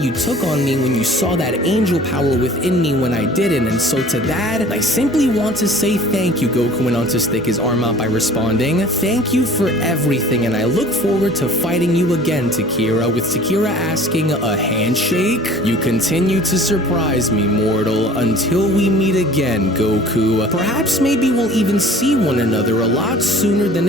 you took on me when you saw that angel power within me when I didn't, and so to that, I simply want to say thank you. Goku went on to stick his arm out by responding, thank you for everything, and I look forward to fighting you again, Takira. With Takira asking, a handshake? You continue to surprise me, mortal, until we meet again, Goku. Perhaps maybe we'll even see one another a lot sooner than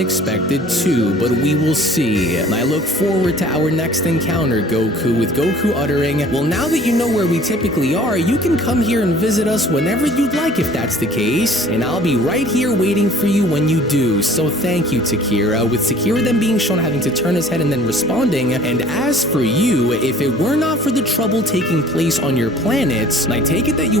expected too, but we will see. And I look forward to our next encounter, Goku. With Goku uttering, well, now that you know where we typically are, you can come here and visit us whenever you'd like if that's the case, and I'll be right here waiting for you when you do. So thank you, Takira. With Takira then being shown having to turn his head and then responding, and as for you, if it were not for the trouble taking place on your planet, I take it that you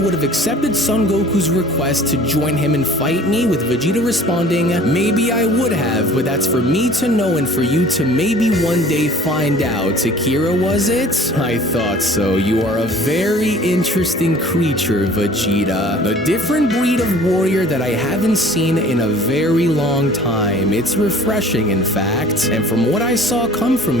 would have accepted Son Goku's request to join him and fight me. With Vegeta responding, maybe I would have, but that's for me to know and for you to maybe one day find out. Takira, was it? I thought so. You are a very interesting creature, Vegeta. A different breed of warrior that I haven't seen in a very long time. It's refreshing, in fact. And from what I saw come from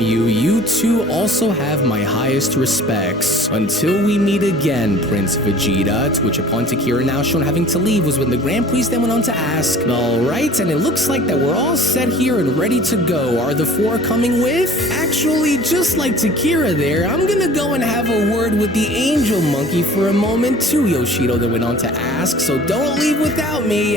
you, you too also have my highest respects. Until we meet again, Prince Vegeta. To which upon Takira now shown having to leave was when the Grand Priest then went on to ask, alright, and it looks like that we're all set here and ready to go. Are the four coming with? Actually, just like Takira there, I'm gonna go and have a word with the Angel Monkey for a moment too, Yoshido then went on to ask, so don't leave without me.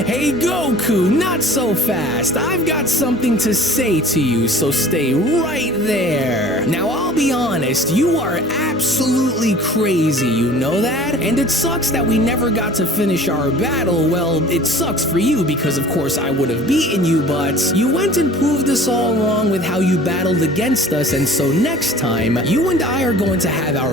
Hey Goku, not so fast. I've got something to say to you, so stay right there. Now I'll be honest, you are absolutely crazy, you know that? And it sucks that we never got to finish our battle. Well, it sucks for you because of course I would have beaten you, but you went and proved us all wrong with how you battled against us, and so next time, you and I are going to have our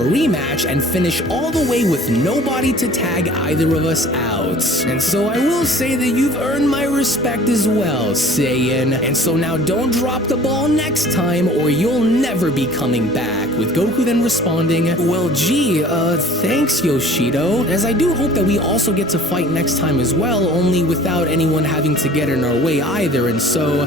rematch and finish all the way with nobody to tag either of us out. And so I will say that you've earned my respect as well, Saiyan. And so now don't drop the ball next time or you'll never be coming back. With Goku then responding, well gee, thanks Yoshido, as I do hope that we also get to fight next time as well, only without anyone having to get in our way either, and so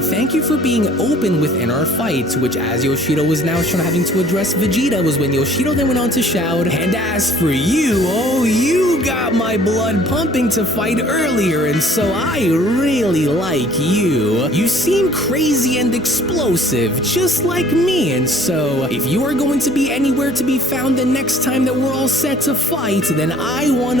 thank you for being open within our fight. To which as Yoshido was now shown having to address Vegeta was when Yoshido then went on to shout, and as for you, oh, you got my blood pumping to fight earlier, and so I really like you. You seem crazy and explosive, just like me, and so if you are going to be anywhere to be found the next time that we're all set to fight, then I want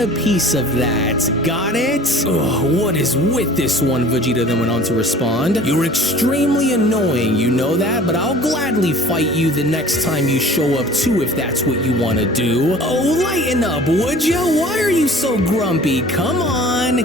a piece of that. Got it? Ugh, what is with this one? Vegeta then went on to respond. You're extremely annoying, you know that, but I'll gladly fight you the next time you show up too if that's what you want to do. Oh, lighten up, would ya? Why are you so grumpy? Come on,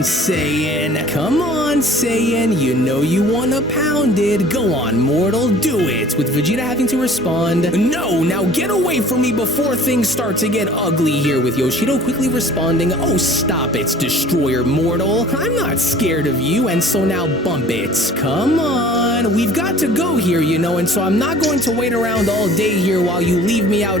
Saiyan. Come on, Saiyan. You know you want to pound it. Go on, mortal, do it. With Vegeta having to respond, no, now get away from me before things start to get ugly here. With Yoshido quickly responding, oh, stop it, Destroyer Mortal. I'm not scared of you, and so now bump it. Come on, we've got to go here, you know, and so I'm not going to wait around all day here while you leave me out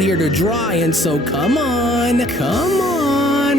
here to dry, and so come on.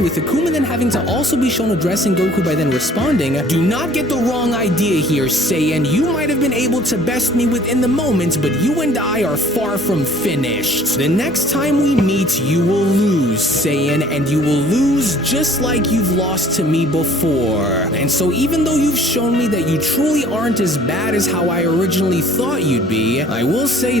With Akuma then having to also be shown addressing Goku by then responding, do not get the wrong idea here, Saiyan. You might have been able to best me within the moment, but you and I are far from finished. The next time we meet, you will lose, Saiyan, and you will lose just like you've lost to me before. And so even though you've shown me that you truly aren't as bad as how I originally thought you'd be, I will say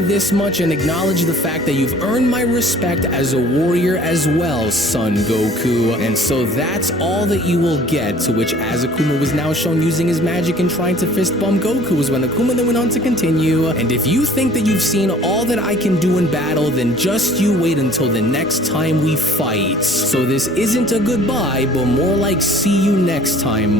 this much and acknowledge the fact that you've earned my respect as a warrior as well, Son Goku. Goku, and so that's all that you will get, to which as Akuma was now shown using his magic and trying to fist bump Goku is when Akuma then went on to continue, and if you think that you've seen all that I can do in battle, then just you wait until the next time we fight. So this isn't a goodbye, but more like see you next time,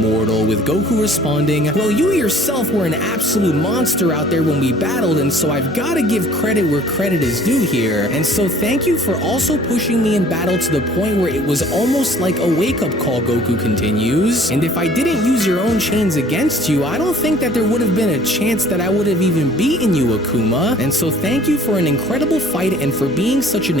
mortal, with Goku responding, well, you yourself were an absolute monster out there when we battled, and so I've got to give credit where credit is due here, and so thank you for also pushing me in battle to the point where it was almost like a wake-up call, Goku continues, and if I didn't use your own chains against you, I don't think that there would have been a chance that I would have even beaten you, Akuma, and so thank you for an incredible fight and for being such an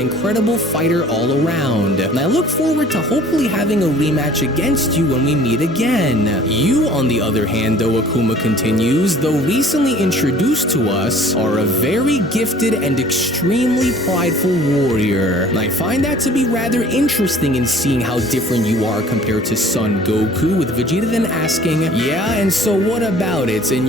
incredible fighter all around, and I look forward to hopefully having a rematch against you when we meet again. You, on the other hand, though, Akuma continues, though recently introduced to us, are a very gifted and extremely prideful warrior, and I find that to be rather interesting in seeing how different you are compared to Son Goku, with Vegeta then asking, yeah, and so what about it? And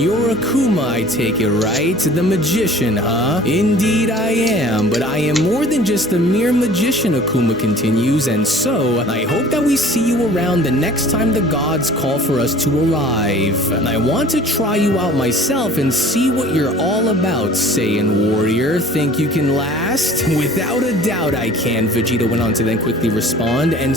you're Akuma, I take it, right? The magician, huh? Indeed I am, but I am more than just a mere magician, Akuma continues, and so I hope that we see you around the next time the gods call for us to arrive. And I want to try you out myself and see what you're all about, Saiyan warrior. Think you can last? Without a doubt I can, Vegeta went on to then quickly respond, and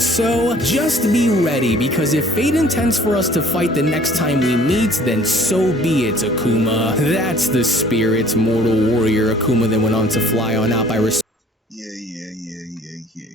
so just be ready, because if fate intends for us to fight the next time we meet, then so be it, Akuma. That's the spirit, mortal warrior. Akuma then went on to fly on out by Yeah.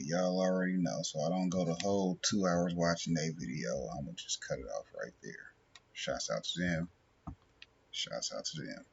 Y'all already know, so I don't go the whole 2 hours watching a video. I'm gonna just cut it off right there. Shouts out to them. Shouts out to them.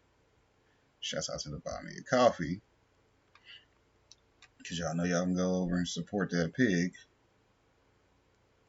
Shouts out to the Buy Me a Coffee. Because y'all know y'all can go over and support that pig.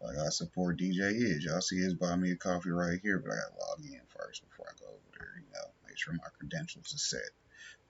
Like I support DJ Idge. Y'all see his Buy Me a Coffee right here, but I gotta log in first before I go over there. You know, make sure my credentials are set.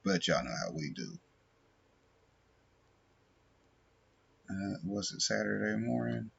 But y'all know how we do. Was it Saturday morning?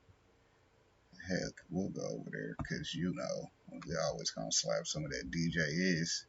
Heck, we'll go over there because you know we always gonna slap some of that DJ is.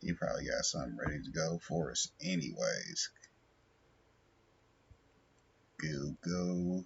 He probably got something ready to go for us anyways. Go.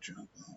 Jump on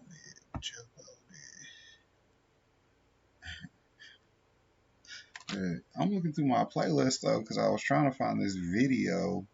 it. I'm looking through my playlist though because I was trying to find this video,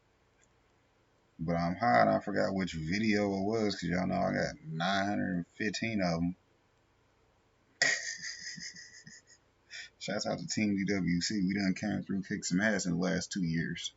but I'm high and I forgot which video it was because y'all know I got 915 of them. Shouts out to Team DWC. We done came through, kicked some ass in the last 2 years.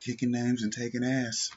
Kicking names and taking ass.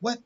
What?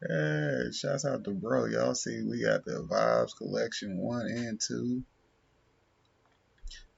Hey, shouts out to bro. Y'all see we got the Vibes Collection 1 and 2.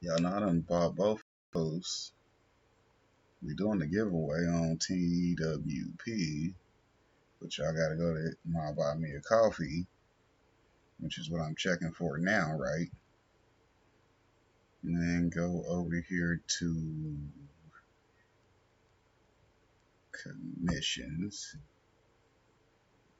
Y'all know I done bought both of those. We doing the giveaway on TWP, but y'all gotta go to my Buy Me a Coffee, which is what I'm checking for now, right? And then go over here to commissions.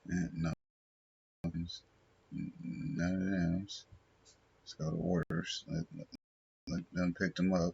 And no, none of them. Let's go to orders. Let them pick them up.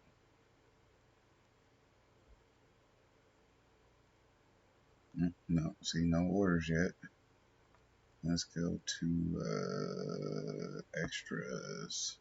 No, see no orders yet. Let's go to extras.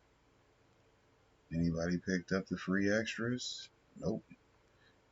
Anybody picked up the free extras? Nope.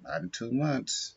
Not in 2 months.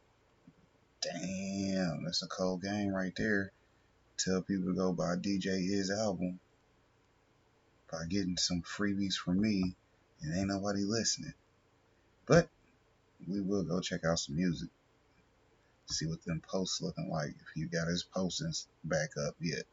Damn, that's a cold game right there. Tell people to go buy DJ Is album by getting some freebies from me, and ain't nobody listening. But we will go check out some music. See what them posts looking like. If you got his postings back up yet.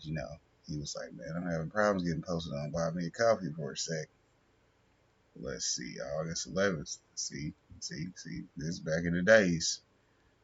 You know, he was like, man, I'm having problems getting posted on Buy Me a Coffee for a sec. Let's see, August 11th. See, this is back in the days.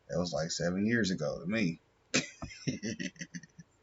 That was like 7 years ago to me.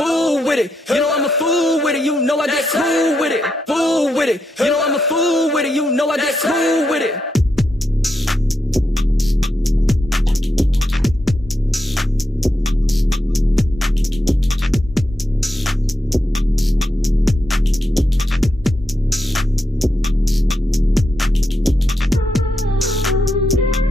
Fool with it, you know I'm a fool with it, you know I get cool with it. Fool with it, you know I'm a fool with it, you know I get cool with it.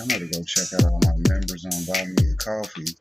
I'm gonna go check out all my members on Buy Me a Coffee.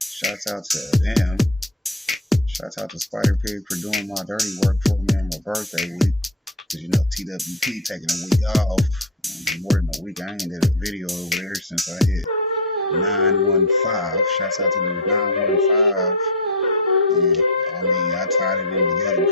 Shouts out to them. Shouts out to Spider Pig for doing my dirty work for me on my birthday week. Cause you know TWP taking a week off. More than a week. I ain't did a video over there since I hit 915. Shouts out to the 915. I mean, I tied it in together.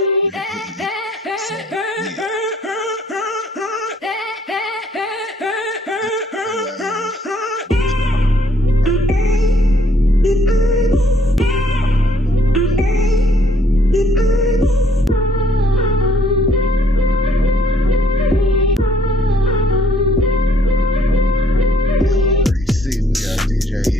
So, yeah.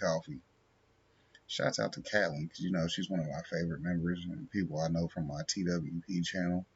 Coffee. Shouts out to Catelyn, because you know she's one of my favorite members and people I know from my TWP channel.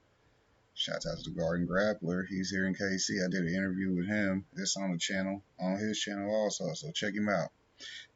Shouts out to the Garden Grappler. He's here in KC. I did an interview with him. It's on the channel, on his channel also, so check him out.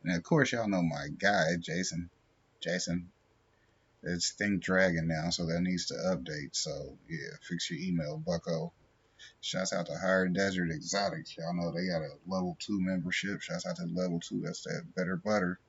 And of course, y'all know my guy, Jason. It's Think Dragon now, so that needs to update. So yeah, fix your email, bucko. Shouts out to Higher Desert Exotics. Y'all know they got a level 2 membership. Shouts out to level 2. That's that Better Butter.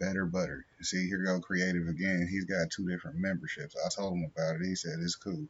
Better Butter. See, here go Creative again. He's got 2 different memberships. I told him about it. He said it's cool.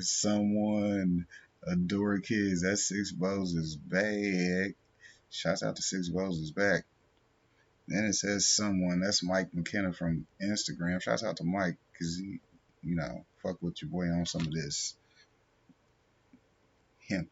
Someone adore kids. That Six Bows is back. Shouts out to Six Bows is back. Then it says someone. That's Mike McKenna from Instagram. Shouts out to Mike, because he, you know, fuck with your boy on some of this hemp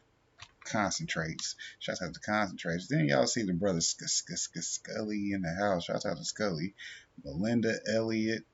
concentrates. Shouts out to concentrates. Then y'all see the brother Scully in the house. Shouts out to Scully. Melinda Elliott.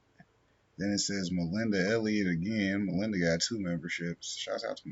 Then it says Melinda Elliott again. Melinda got 2 memberships. Shouts out to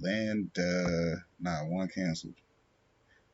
Melinda. Nah, 1 canceled.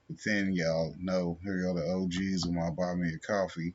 But then y'all know, here go the OGs of my Buy Me a Coffee.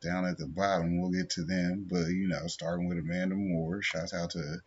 Down at the bottom, we'll get to them. But, you know, starting with Amanda Moore. Shouts out to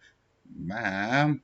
Mom.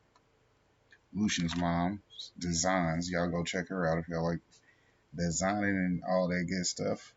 LuciansMom Designs. Y'all go check her out if y'all like designing and all that good stuff.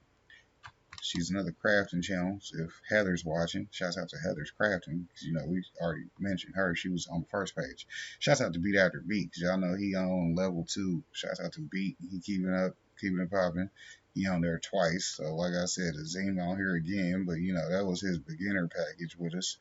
She's another crafting channel. So if Heather's watching, shouts out to Heather's Crafting. Because, you know, we already mentioned her. She was on the first page. Shouts out to Beat After Beat. Because y'all know he on level 2. Shouts out to Beat. He keeping it popping. He on there twice. So, like I said, Azim on here again. But, you know, that was his beginner package with us.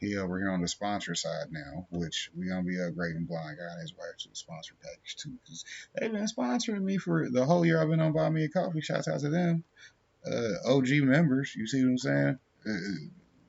He over here on the sponsor side now, which we gonna be upgrading Blind Guy and his wife to the sponsor package too, because they've been sponsoring me for the whole year I've been on Buy Me a Coffee. Shouts out to them. OG members, you see what I'm saying?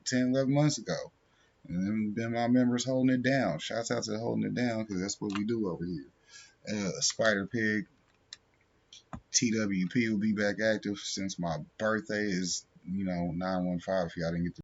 10, 11 months ago. And them been my members holding it down. Shouts out to holding it down, because that's what we do over here. Spider Pig, TWP will be back active since my birthday is, 9/15 if y'all didn't get the